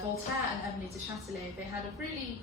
Voltaire and Emily de Châtelet, they had a really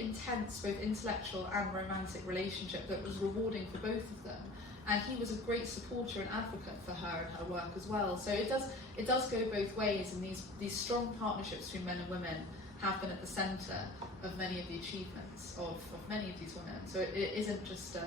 intense, both intellectual and romantic relationship that was rewarding for both of them. And he was a great supporter and advocate for her and her work as well. So it does go both ways, and these strong partnerships between men and women have been at the centre of many of the achievements of many of these women. So it isn't just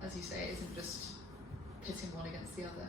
as you say, it isn't just pitting one against the other.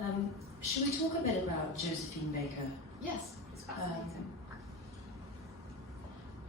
Yeah. Should we talk a bit about Josephine Baker? Yes, it's fascinating.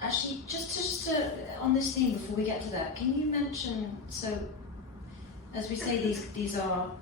Actually, just on this theme before we get to that, can you mention, so as we say,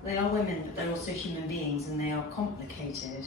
they are women, but they're also human beings, and they are complicated.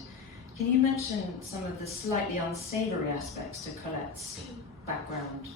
Can you mention some of the slightly unsavoury aspects to Colette's background?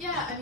Yeah,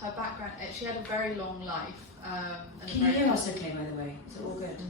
her background, she had a very long life. Can you hear us okay, by the way? Is it all good?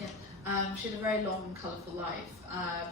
Yeah. She had a very long and colourful life.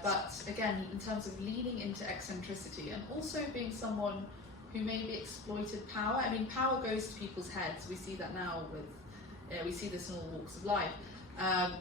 But again, in terms of leaning into eccentricity and also being someone who maybe exploited power. I mean, power goes to people's heads. We see that now we see this in all walks of life.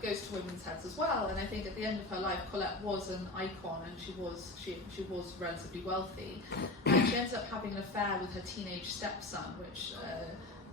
Goes to women's heads as well. And I think at the end of her life, Colette was an icon, and she was relatively wealthy. And she ends up having an affair with her teenage stepson, which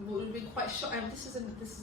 would have been quite shocking. This is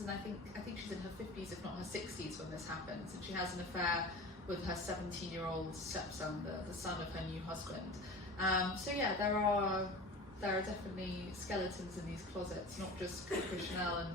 I think she's in her 50s, if not her 60s, when this happens, and she has an affair with her 17-year-old stepson, the son of her new husband. So yeah, there are definitely skeletons in these closets, not just Coco Chanel and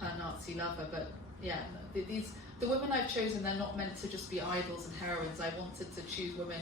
her Nazi lover, but yeah, the women I've chosen, they're not meant to just be idols and heroines. I wanted to choose women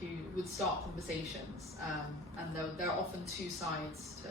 who would start conversations, and there are often two sides to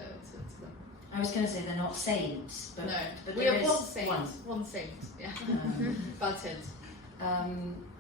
them. I was going to say they're not saints, but no, but we there have is one saint, yeah. Budded.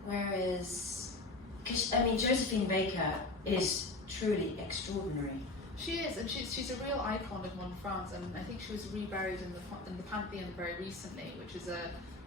Whereas, because I mean, Josephine Baker is truly extraordinary. She is, and she's a real icon of modern France, and I think she was reburied in the Pantheon very recently, which is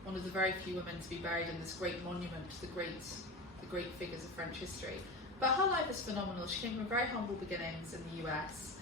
one of the very few women to be buried in this great monument to the great figures of French history. But her life is phenomenal. She came from very humble beginnings in the US.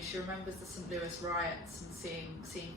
She remembers the St. Louis riots and seeing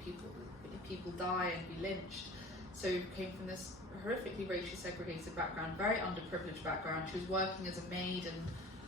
people die and be lynched. So came from this horrifically racially segregated background, very underprivileged background. She was working as a maid in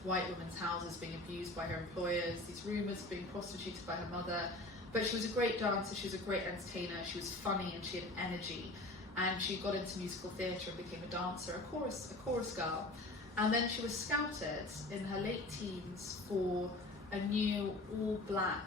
white women's houses, being abused by her employers, these rumours of being prostituted by her mother. But she was a great dancer, she was a great entertainer, she was funny and she had energy. And she got into musical theatre and became a dancer, a chorus girl. And then she was scouted in her late teens for a new all-black,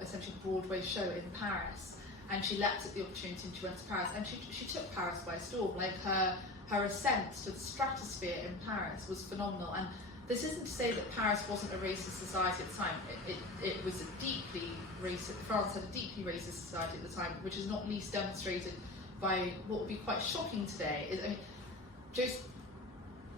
essentially Broadway show in Paris. And she leapt at the opportunity and she went to Paris. And she took Paris by storm. Like her ascent to the stratosphere in Paris was phenomenal. And this isn't to say that Paris wasn't a racist society at the time. It was a deeply racist, France had a deeply racist society at the time, which is not least demonstrated by what would be quite shocking today. Just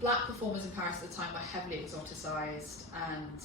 black performers in Paris at the time were heavily exoticized, and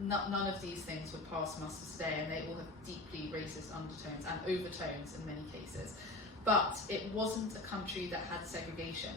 none of these things would pass muster today, and they all have deeply racist undertones and overtones in many cases. But it wasn't a country that had segregation.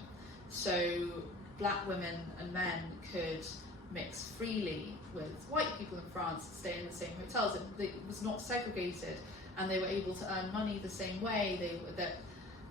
So black women and men could mix freely with white people in France, stay in the same hotels. It was not segregated, and they were able to earn money the same way.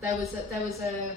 There was a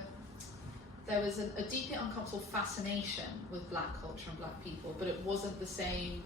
deeply uncomfortable fascination with black culture and black people, but it wasn't the same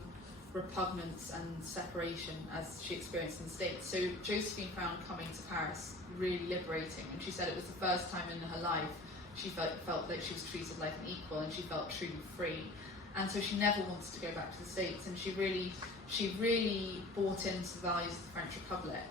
repugnance and separation as she experienced in the States. So Josephine found coming to Paris really liberating, and she said it was the first time in her life she felt like she was treated like an equal, and she felt truly free. And so she never wanted to go back to the States, and she really bought into the values of the French Republic.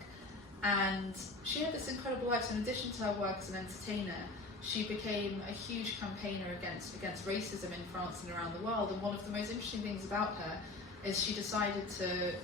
And she had this incredible life. So in addition to her work as an entertainer, she became a huge campaigner against racism in France and around the world. And one of the most interesting things about her is she decided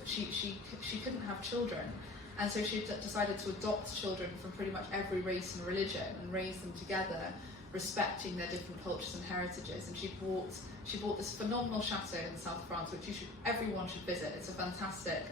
she couldn't have children, and so she decided to adopt children from pretty much every race and religion and raise them together, respecting their different cultures and heritages. And she bought this phenomenal chateau in South France, which everyone should visit. It's a fantastic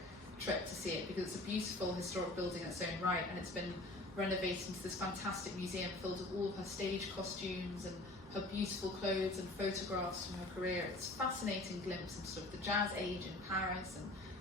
trip to see it because it's a beautiful historic building in its own right, and it's been renovated into this fantastic museum filled with all of her stage costumes and her beautiful clothes and photographs from her career. It's a fascinating glimpse into sort of the jazz age in Paris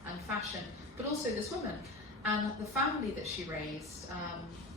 and fashion, but also this woman and the family that she raised,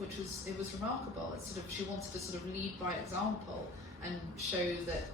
it was remarkable. It's she wanted to sort of lead by example and show that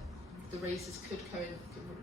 the races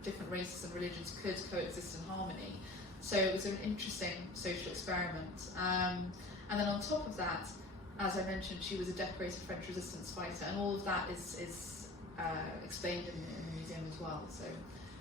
different races and religions could coexist in harmony. So it was an interesting social experiment. And then on top of that, as I mentioned, she was a decorated French resistance fighter, and all of that is explained in the museum as well. So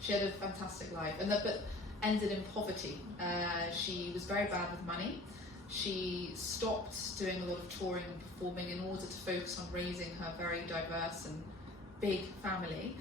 she had a fantastic life, but ended in poverty. She was very bad with money. She stopped doing a lot of touring and performing in order to focus on raising her very diverse and big family.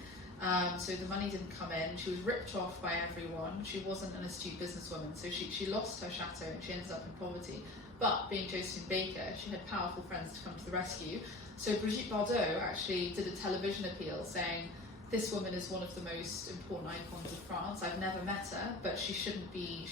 So the money didn't come in. She was ripped off by everyone. She wasn't an astute businesswoman, so she lost her chateau and she ended up in poverty. But being Josephine Baker, she had powerful friends to come to the rescue. So Brigitte Bardot actually did a television appeal saying, this woman is one of the most important icons of France. I've never met her, but she shouldn't be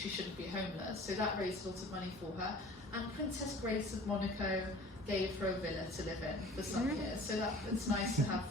homeless. So that raised lots of money for her. And Princess Grace of Monaco gave her a villa to live in for some years. So it's nice to have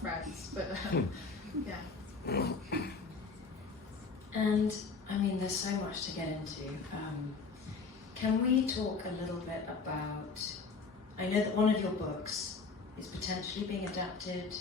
friends. But yeah. And I mean, there's so much to get into. Can we talk a little bit about, I know that one of your books is potentially being adapted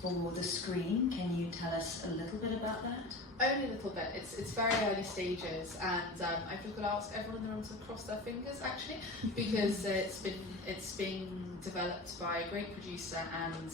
for the screen. Can you tell us a little bit about that? Only a little bit. It's very early stages, and I've just got to ask everyone in the room to cross their fingers, actually, because it's being developed by a great producer and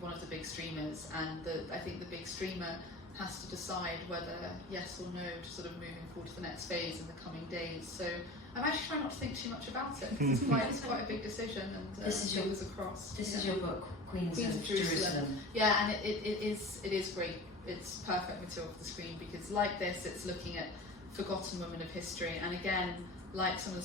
one of the big streamers, and I think the big streamer has to decide whether yes or no to sort of moving forward to the next phase in the coming days. So I'm actually trying not to think too much about it, because it's quite a big decision, and this is fingers across. This is your book, Queens of Jerusalem. Yeah, and it is great. It's perfect material for the screen, because like this, it's looking at forgotten women of history. And again, like some of the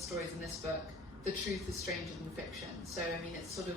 stories in this book, the truth is stranger than fiction. So I mean, it's sort of,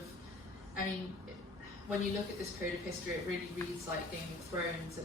when you look at this period of history, it really reads like Game of Thrones.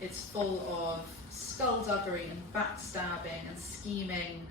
It's full of skullduggery and backstabbing and scheming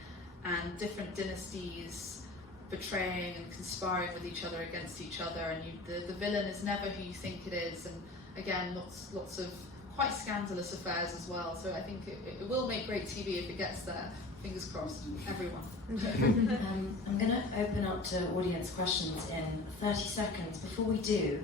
and different dynasties betraying and conspiring with each other against each other, and the villain is never who you think it is, and again, lots of quite scandalous affairs as well. So I think it will make great TV if it gets there. Fingers crossed, everyone. I'm going to open up to audience questions in 30 seconds. Before we do,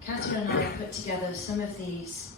Katherine and I put together some of these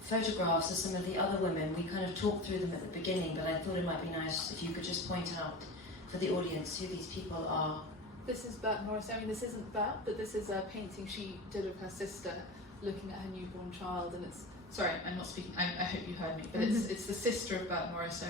photographs of some of the other women. We kind of talked through them at the beginning, but I thought it might be nice if you could just point out for the audience who these people are. This is Berthe Morisot. I mean, this isn't Berthe, but this is a painting she did of her sister looking at her newborn child, and it's, sorry, I'm not speaking, I hope you heard me, but it's the sister of Berthe Morisot.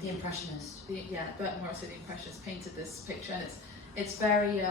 The Impressionist. Berthe Morisot, the Impressionist, painted this picture, and it's very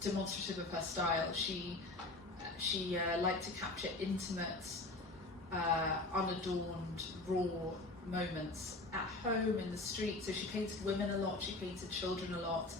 demonstrative of her style. She liked to capture intimate, unadorned, raw moments at home, in the street. So she painted women a lot, she painted children a lot,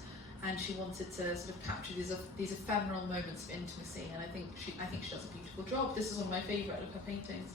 and she wanted to sort of capture these ephemeral moments of intimacy. And I think she does a beautiful job. This is one of my favourite of her paintings.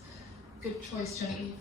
Good choice, Genevieve.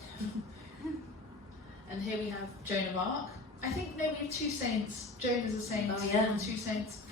And here we have Joan of Arc. I think we have two saints. Joan is a saint. Oh yeah. Two saints.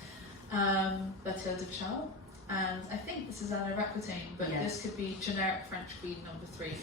Berthe de Chal. And I think this is Eleanor of Aquitaine, but yes, this could be generic French Queen number 3.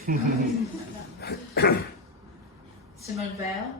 Simone Weil,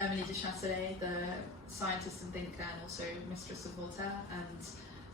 Émilie de Châtelet, the scientist and thinker and also mistress of Voltaire, and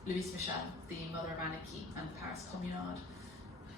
Louise Michel, the mother of Anarchy and Paris Communard.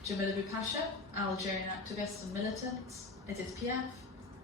Jamila Boupacha, Algerian activist and militant, Edith Piaf,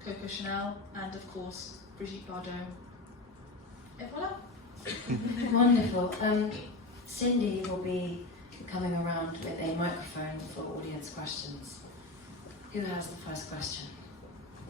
Coco Chanel, and of course Brigitte Bardot. Et voilà. Wonderful. Cindy will be coming around with a microphone for audience questions. Who has the first question?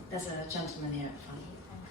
There's a gentleman here at front. I'm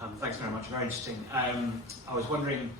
coming. Thanks very much, very interesting. I was wondering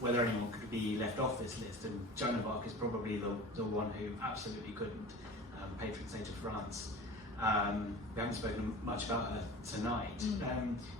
whether anyone could be left off this list, and Joan of Arc is probably the one who absolutely couldn't, patron saint of France. We haven't spoken much about her tonight.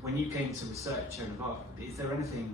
When you came to research Joan of Arc, is there anything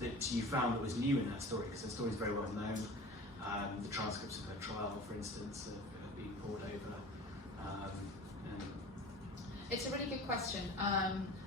that you found that was new in that story? Because her story is very well known. The transcripts of her trial, for instance, have been poured over. It's a really good question.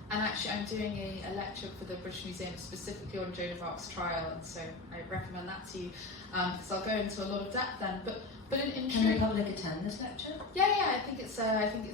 And actually I'm doing a lecture for the British Museum specifically on Joan of Arc's trial, and so I recommend that to you, because I'll go into a lot of depth then. But in Can the public attend this lecture? Yeah, I think it's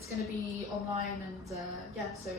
going to be online, and so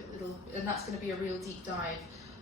and that's going to be a real deep dive.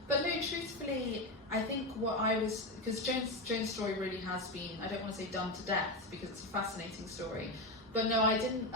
But no, truthfully, I think because Joan's story really has been, I don't want to say done to death because it's a fascinating story, but no, I didn't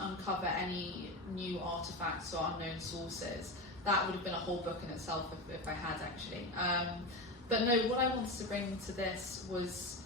uncover any new artifacts or unknown sources. That would have been a whole book in itself if I had actually. But no, what I wanted to bring to this was,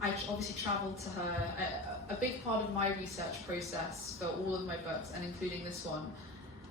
I obviously travelled to her. A big part of my research process for all of my books, and including this one,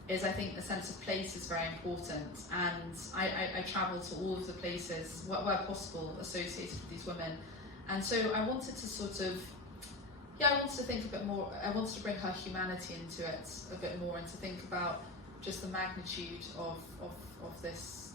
is I think the sense of place is very important. And I travelled to all of the places where possible associated with these women. And so I wanted to I wanted to think a bit more, I wanted to bring her humanity into it a bit more, and to think about just the magnitude of this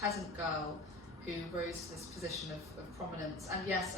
peasant girl who rose to this position of prominence. And yes,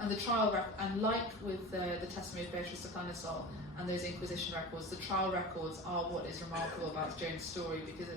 and the trial and like with the testimony of Beatrice de Planisol and those Inquisition records, the trial records are what is remarkable about Joan's story, because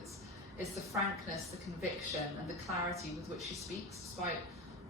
it's the frankness, the conviction, and the clarity with which she speaks, despite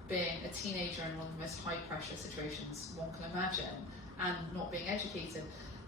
being a teenager in one of the most high pressure situations one can imagine, and not being educated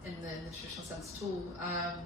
in the traditional sense at all.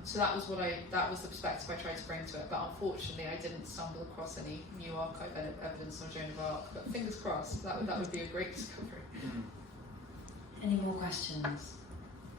So that was the perspective I tried to bring to it. But unfortunately, I didn't stumble across any new archive evidence on Joan of Arc. But fingers crossed, that would be a great discovery. Any more questions?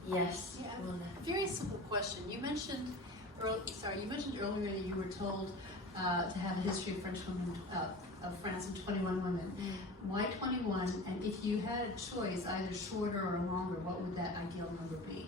Yes. Yeah, a very simple question. You mentioned earlier that you were told to have a history of of France and 21 women. Why 21? And if you had a choice, either shorter or longer, what would that ideal number be?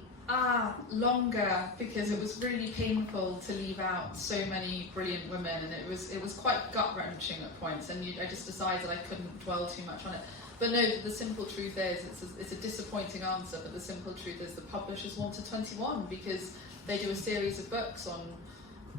Longer, because it was really painful to leave out so many brilliant women, and it was quite gut-wrenching at points, and I just decided I couldn't dwell too much on it. But no, the simple truth is, it's a disappointing answer, but the simple truth is the publishers wanted 21 because they do a series of books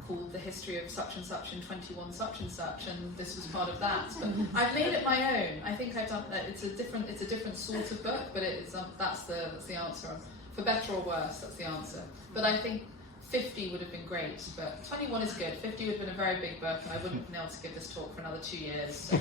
called The History of Such and Such in 21 Such and Such, and this was part of that. But I've made it my own. I think I've done that. It's a different sort of book, but that's the answer. For better or worse, that's the answer. But I think 50 would have been great, but 21 is good. 50 would have been a very big book, and I wouldn't have been able to give this talk for another 2 years. So.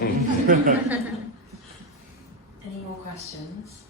Any more questions?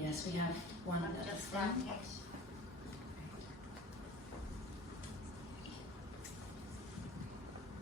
Yes, we have one at the front.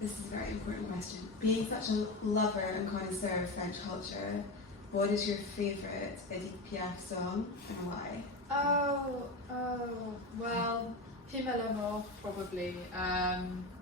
This is a very important question. Being such a lover and connoisseur of French culture, what is your favourite Edith Piaf song and why? Well, Him et la Mort, probably.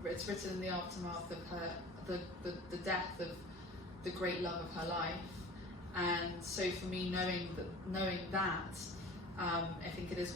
It's written in the aftermath of her, the death of the great love of her life. And so for me, knowing that, I think it is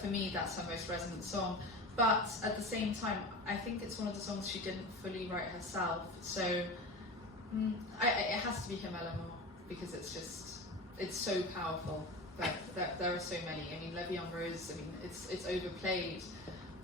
for me, that's her most resonant song. But at the same time, I think it's one of the songs she didn't fully write herself. So it has to be Him et la Mort, because it's so powerful. But there are so many. I mean, La Vie en Rose, I mean, it's overplayed,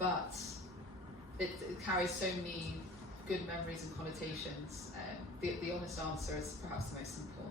but it carries so many good memories and connotations. The honest answer is perhaps the most simple.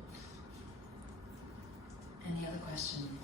Any other questions?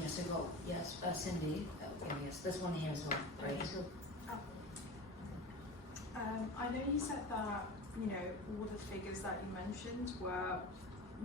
Yes, we've got, Cindy. Yes, there's one here as well. Great. I know you said that, all the figures that you mentioned were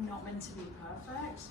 not meant to be perfect,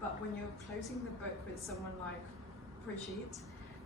but when you're closing the book with someone like Brigitte,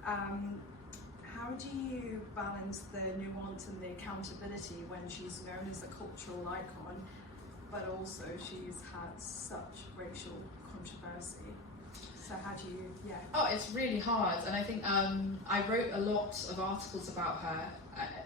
how do you balance the nuance and the accountability when she's known as a cultural icon, but also she's had such racial controversy? So how do you, Oh, it's really hard, and I think I wrote a lot of articles about her.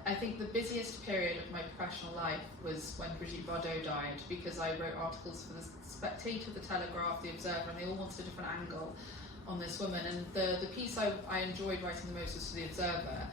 I think the busiest period of my professional life was when Brigitte Bardot died, because I wrote articles for the Spectator, the Telegraph, the Observer, and they all wanted a different angle on this woman. And the piece I enjoyed writing the most was for the Observer,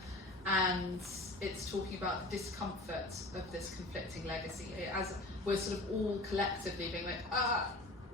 and it's talking about the discomfort of this conflicting legacy. As we're sort of all collectively being like,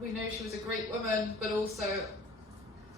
we know she was a great woman, but also,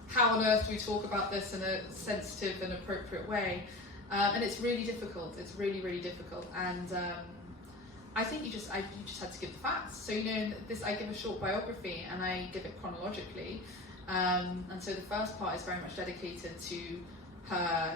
how on earth do we talk about this in a sensitive and appropriate way? And it's really difficult. It's really, really difficult. And I think you just had to give the facts. So this I give a short biography and I give it chronologically. And so the first part is very much dedicated to her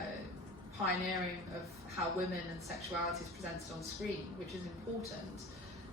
pioneering of how women and sexuality is presented on screen, which is important.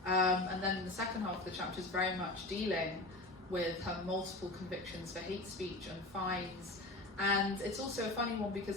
And then the second half of the chapter is very much dealing with her multiple convictions for hate speech and fines. And it's also a funny one because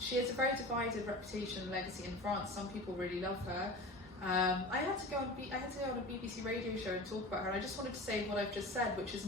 she has a very divided reputation and legacy in France. Some people really love her. I had to go on a BBC radio show and talk about her. I just wanted to say what I've just said, which is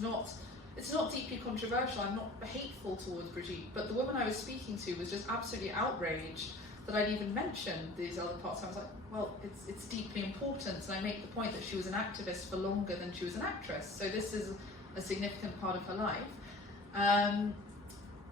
it's not deeply controversial. I'm not hateful towards Brigitte, but the woman I was speaking to was just absolutely outraged that I'd even mentioned these other parts. I was like, well, it's deeply important, and I make the point that she was an activist for longer than she was an actress, so this is a significant part of her life.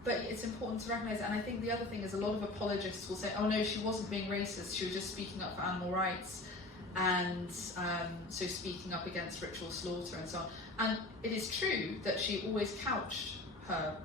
But it's important to recognise it, and I think the other thing is a lot of apologists will say, oh no, she wasn't being racist, she was just speaking up for animal rights, and so speaking up against ritual slaughter and so on. And it is true that she always couched her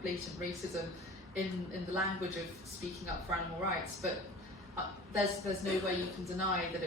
blatant racism in the language of speaking up for animal rights, but there's no way you can deny that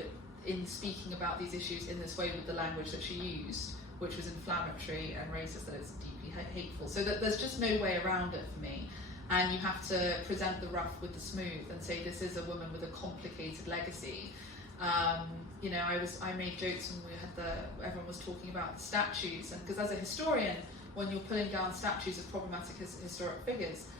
in speaking about these issues in this way with the language that she used, which was inflammatory and racist, that it's deeply hateful. So that there's just no way around it for me. And you have to present the rough with the smooth and say this is a woman with a complicated legacy. I made jokes when everyone was talking about the statues, and because as a historian, when you're pulling down statues of problematic historic figures,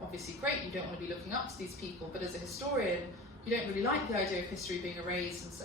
obviously great, you don't want to be looking up to these people, but as a historian, you don't really like the idea of history being erased, and so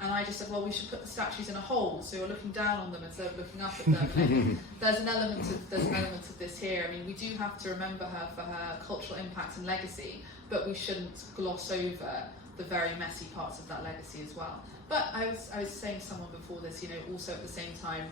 and I just said, well, we should put the statues in a hole, so you're looking down on them instead of looking up at them. And there's an element of this here. I mean, we do have to remember her for her cultural impact and legacy, but we shouldn't gloss over the very messy parts of that legacy as well. But I was saying to someone before this, also at the same time,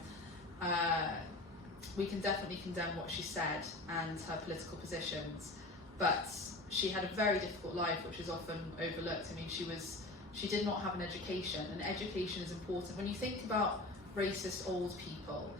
we can definitely condemn what she said and her political positions, but she had a very difficult life, which is often overlooked. I mean, she was she did not have an education, and education is important. When you think about racist old people,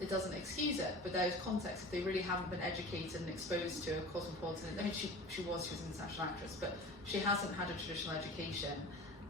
it doesn't excuse it, but there's context. If they really haven't been educated and exposed to a cosmopolitan, I mean, she was an international actress, but she hasn't had a traditional education,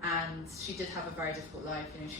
and she did have a very difficult life. You know,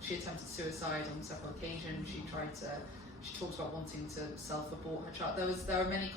she attempted suicide on several occasions. She talked about wanting to self-abort her child. There are many.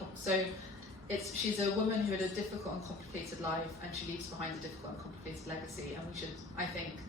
She's a woman who had a difficult and complicated life, and she leaves behind a difficult and complicated legacy. And we should, I think,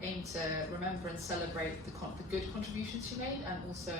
aim to remember and celebrate the good contributions she made, and also,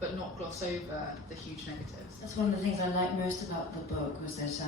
but not gloss over the huge negatives. That's one of the things I like most about the book, was that it's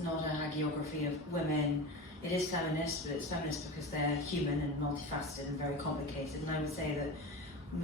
not a hagiography of women. It is feminist, but it's feminist because they're human and multifaceted and very complicated. And I would say that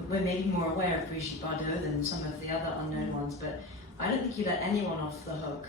we're maybe more aware of Brigitte Bardot than some of the other unknown ones, but I don't think you let anyone off the hook.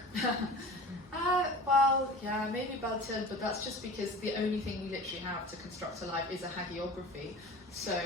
Well, yeah, maybe Berthe, but that's just because the only thing we literally have to construct a life is a hagiography. So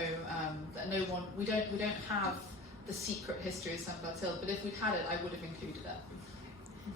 that we don't have the secret history of Saint Berthe, but if we'd had it, I would have included it.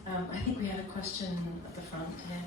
I think we had a question at the front here.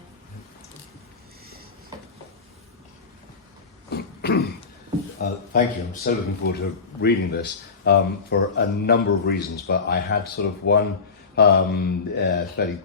Thank you. I'm so looking forward to reading this for a number of reasons, but I had sort of one fairly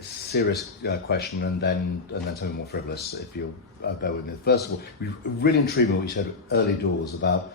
serious question, and then something more frivolous, if you'll bear with me. First of all, really intrigued me what you said early doors about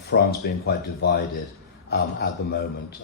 France being quite divided at the moment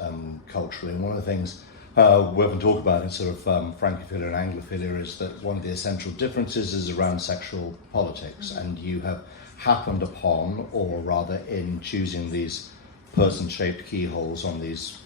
culturally. And one of the things we often talk about in sort of Francophilia and Anglophilia is that one of the essential differences is around sexual politics, and you have happened upon, or rather in choosing these person-shaped keyholes on these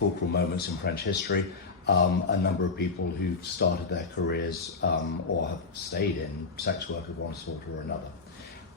fulcral moments in French history, a number of people who started their careers or have stayed in sex work of one sort or another.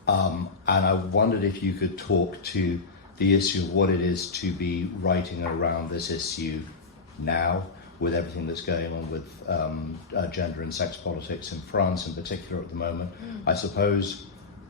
And I wondered if you could talk to the issue of what it is to be writing around this issue now, with everything that's going on with gender and sex politics in France in particular at the moment. I suppose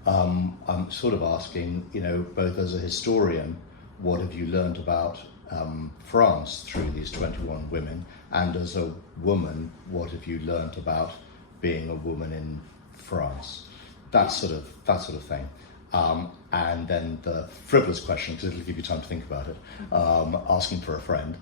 I'm sort of asking, you know, both as a historian, what have you learned about France through these 21 women, and as a woman, what have you learned about being a woman in France? That sort of thing. And then the frivolous question, because it'll give you time to think about it, asking for a friend,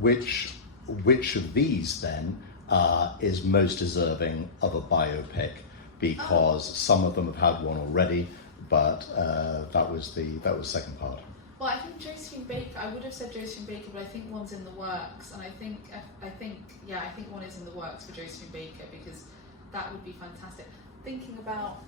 which of these then is most deserving of a biopic? Because some of them have had one already, but that was the second part. Well, I think Josephine Baker. I would have said Josephine Baker, but I think one's in the works, and I think one is in the works for Josephine Baker, because that would be fantastic. Thinking about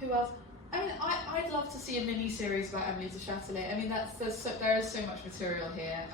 who else. I mean, I'd love to see a mini-series about Emily de Châtelet. I mean, there is so much material here.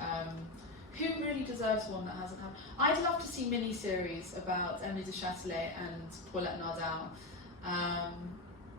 Who really deserves one that hasn't happened? I'd love to see mini-series about Emily de Châtelet and Paulette Nardal.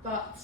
But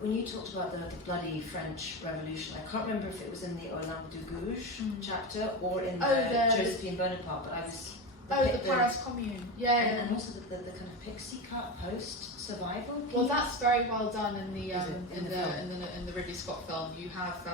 when you talked about the bloody French Revolution, I can't remember if it was in the Olympe du Gouges chapter or in the Josephine Bonaparte, but I was... the Paris Commune, yeah. And also the kind of pixie cut post-survival piece. Well, that's very well done in the Ridley Scott film. You have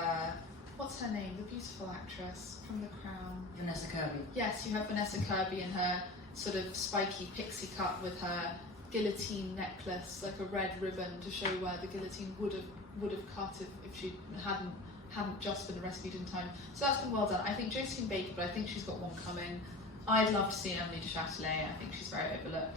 what's her name? The beautiful actress from The Crown. Vanessa Kirby. Yes, you have Vanessa Kirby in her sort of spiky pixie cut with her guillotine necklace, like a red ribbon to show where the guillotine would have cut if she hadn't just been rescued in time. So that's been well done. I think Josephine Baker, but I think she's got one coming. I'd love to see Emily de Châtelet. I think she's very overlooked.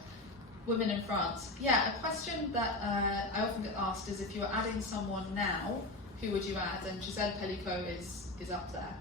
Women in France. Yeah, a question that I often get asked is, if you were adding someone now, who would you add? And Gisèle Pellicot is up there,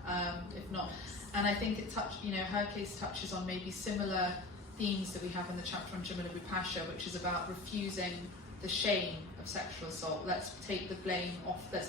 if not. And I think her case touches on maybe similar themes that we have in the chapter on Jamila Bupasha, which is about refusing the shame of sexual assault. Let's take the shame off the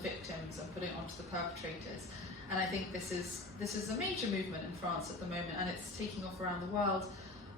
victims and put it onto the perpetrators. And I think this is a major movement in France at the moment, and it's taking off around the world.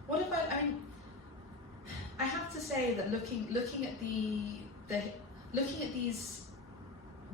What about? I mean, I have to say that looking at these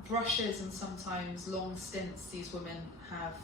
brushes and sometimes long stints these women have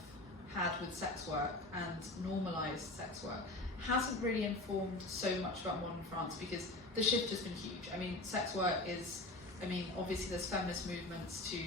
had with sex work and normalised sex work hasn't really informed so much about modern France, because the shift has been huge. I mean, sex work is. I mean, obviously there's feminist movements to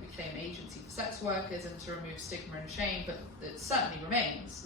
reclaim agency for sex workers and to remove stigma and shame, but it certainly remains.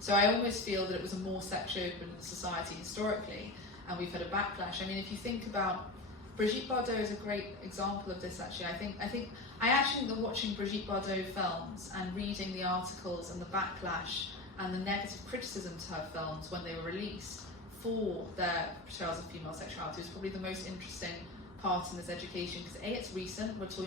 So I almost feel that it was a more sexually open society historically, and we've had a backlash. I mean, if you think about Brigitte Bardot is a great example of this. Actually, I actually think that watching Brigitte Bardot films and reading the articles and the backlash and the negative criticism to her films when they were released for their portrayals of female sexuality was probably the most interesting part in this education, because A, it's recent, we're talking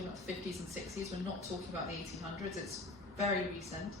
about the 50s and 60s, we're not talking about the 1800s, it's very recent.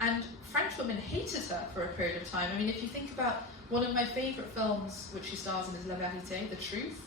And French women hated her for a period of time. I mean, if you think about one of my favourite films which she stars in is La Vérité, The Truth,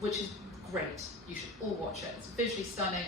which is great. You should all watch it. It's visually stunning.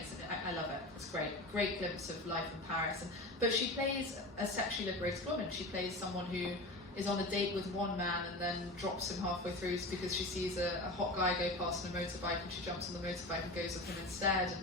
I love it. It's great. Great glimpse of life in Paris. But she plays a sexually liberated woman. She plays someone who is on a date with one man and then drops him halfway through because she sees a hot guy go past on a motorbike, and she jumps on the motorbike and goes with him instead.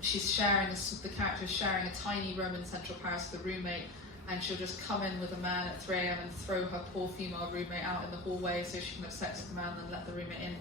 She's sharing, the character is sharing a tiny room in central Paris with a roommate, and she'll just come in with a man at 3 a.m. and throw her poor female roommate out in the hallway so she can have sex with the man and then let the roommate in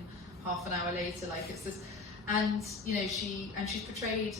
half an hour later. Like, it's this, and she's portrayed,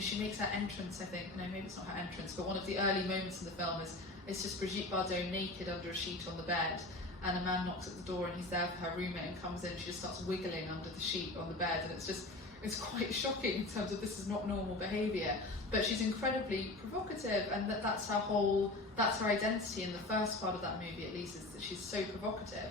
she makes her entrance, I think, no, maybe it's not her entrance, but one of the early moments in the film is it's just Brigitte Bardot naked under a sheet on the bed, and a man knocks at the door and he's there for her roommate and comes in, she just starts wiggling under the sheet on the bed, and it's quite shocking in terms of this is not normal behaviour, but she's incredibly provocative, and that's her identity in the first part of that movie, at least, is that she's so provocative,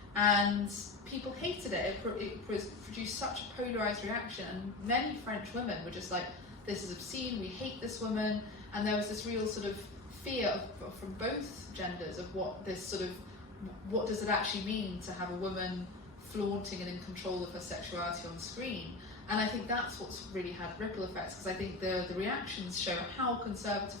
and people hated it. It produced such a polarised reaction, and many French women were just like, this is obscene, we hate this woman, and there was this real sort of fear from both genders of what does it actually mean to have a woman flaunting and in control of her sexuality on screen. And I think that's what's really had ripple effects, because I think the reactions show how conservative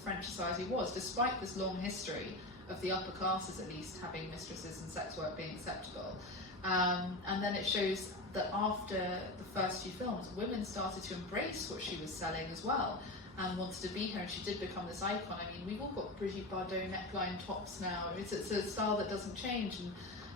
French society was, despite this long history of the upper classes at least having mistresses and sex work being acceptable. And then it shows that after the first few films, women started to embrace what she was selling as well and wanted to be her, and she did become this icon. I mean, we've all got Brigitte Bardot neckline tops now. It's a style that doesn't change.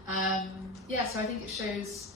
And so I think it shows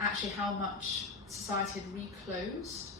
actually how much society had reclosed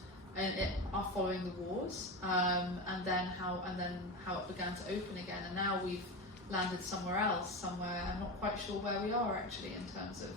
following the wars, and then how it began to open again, and now we've landed somewhere else. I'm not quite sure where we are actually in terms of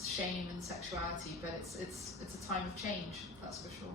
shame and sexuality, but it's a time of change, that's for sure.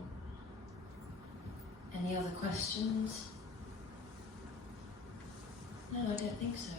Any other questions? No, I don't think so.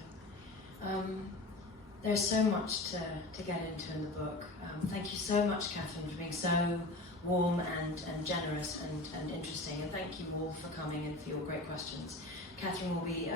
There's so much to get into in the book. Thank you so much, Katherine, for being so warm and generous and interesting. And thank you all for coming and for your great questions. Katherine will be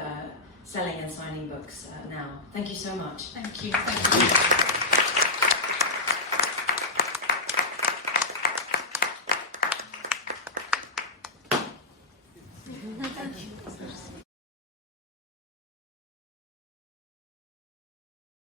selling and signing books now. Thank you so much. Thank you.